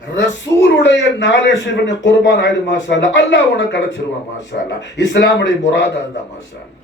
ரசூலுடைய நாலேஜ் குர்பான் ஆயிடு மாஷா அல்லாஹ், அல்லாஹ் உனக்கு கிடைச்சிருவான் மாஷா அல்லாஹ். இஸ்லாமுடைய முராத் அதுதான் மாஷா அல்லாஹ்.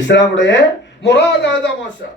இஸ்லாமுடைய முராத் அதுதான் மாஷா.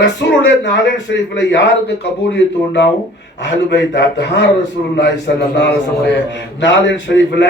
ரசூலுடைய நாலேஜ் ஷரீஃப்ல யாருக்கு கபூலியத் உண்டாகும்? அஹ்லு பைத் அத்ஹார் ரசூலுல்லாஹி ஸல்லல்லாஹு அலைஹி வஸல்லம் நாலேஜ் ஷரீஃப்ல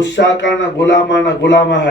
உஸ்ஸாக்கான குலாமாக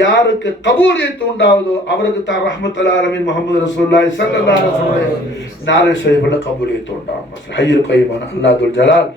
யாருக்கு கபூலியத் உண்டாவுதோ அவருக்கு தான் ரஹ்மத்துல் ஆலமீன் முஹம்மது ரசூலுல்லாஹி ஸல்லல்லாஹு அலைஹி வஸல்லம் நாலேஜ் ஷரீஃப்ல கபூலியத் உண்டாகும். ஹய்யுல் கய்யூம் அல்லாஹ் துல் ஜலால்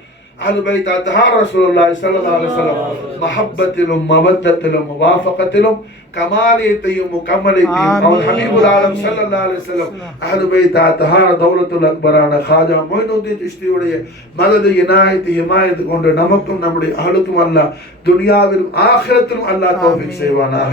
அஹ்லு பைத் அத்ஹார் ரசூலுல்லாஹி ஸல்லல்லாஹு அலைஹி வஸல்லம் மஹப்பத்திலும் மவத்தத்திலும் முவாஃபகத்திலும் கமாலியத்தையும் முகம்மலியத்தையும் அவன் ஹபீபுல் ஆலம் ஸல்லல்லாஹு அலைஹி வஸல்லம் அஹ்லு பைத் அத்ஹார் தௌலத்துல் அக்பரான காஜா மொய்னுத்தீன் சிஷ்தியுடைய மதது இனாயத்து ஹிமாயத்து கொண்டு நமக்கும் நம்முடைய அஹ்லுக்கும் அல்லாஹ் துனியாவிலும் ஆகிரத்திலும் அல்லாஹ் தௌஃபீக் செய்வானாக.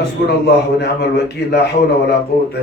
ஹஸ்புனல்லாஹு வ நிஅமல் வக்கீல். லா ஹவ்ல வலா குவத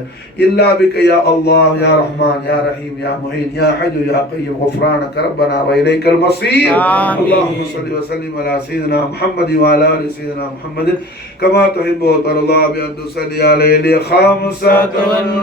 இல்லா பிக யா அல்லாஹ் யா ரஹ்மான் யா ரஹீம் யா முஈன் யா ஹய்யு யா கய்யூம் குஃப்ரானக ரப்பனா வ இலைக்கல் மஸீர். அல்லாஹும்ம ஸல்லி வ சல்லிம் அலா சய்யிதினா முஹம்மதி வ அலா ஆலி சய்யிதினா முஹம்மதின் கமா துஹிப்பு வ தர்லா பி அன் துஸல்லி அலைஹி خمسة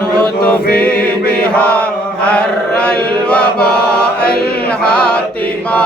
نطفي بها حر الوباء الحاتمة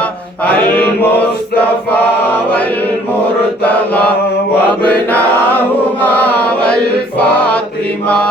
المصطفى والمرتضى وابناهما والفاطمة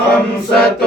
خمسة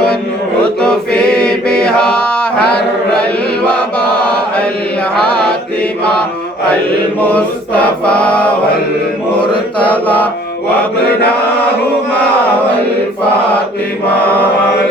نطفي بها حر الوباء الحاتمة المصطفى والمرتضى وابناهما والفاطمة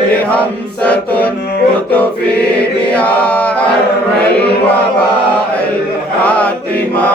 لخمسة نطفي بها حر الوباء الحاتمة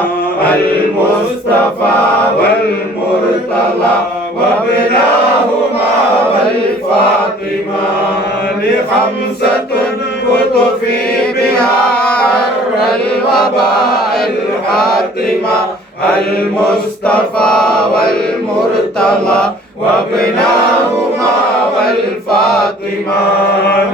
المصطفى والمرتضى وابناهما والفاطمة لخمسة نطفي بها حر الوباء الحاتمة المصطفى والمرتضى وابناهما والفاطمة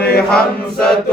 لخمسة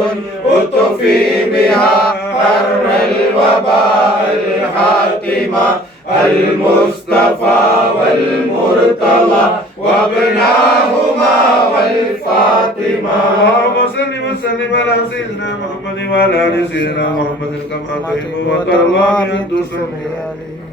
أطفي بها حر الوباء الحاتمة المصطفى والمرتضى وابناهما والفاطمة. اللهم صل وسلم على سيدنا محمد وعلى آل سيدنا محمد كما تحب وترضى أن تصلي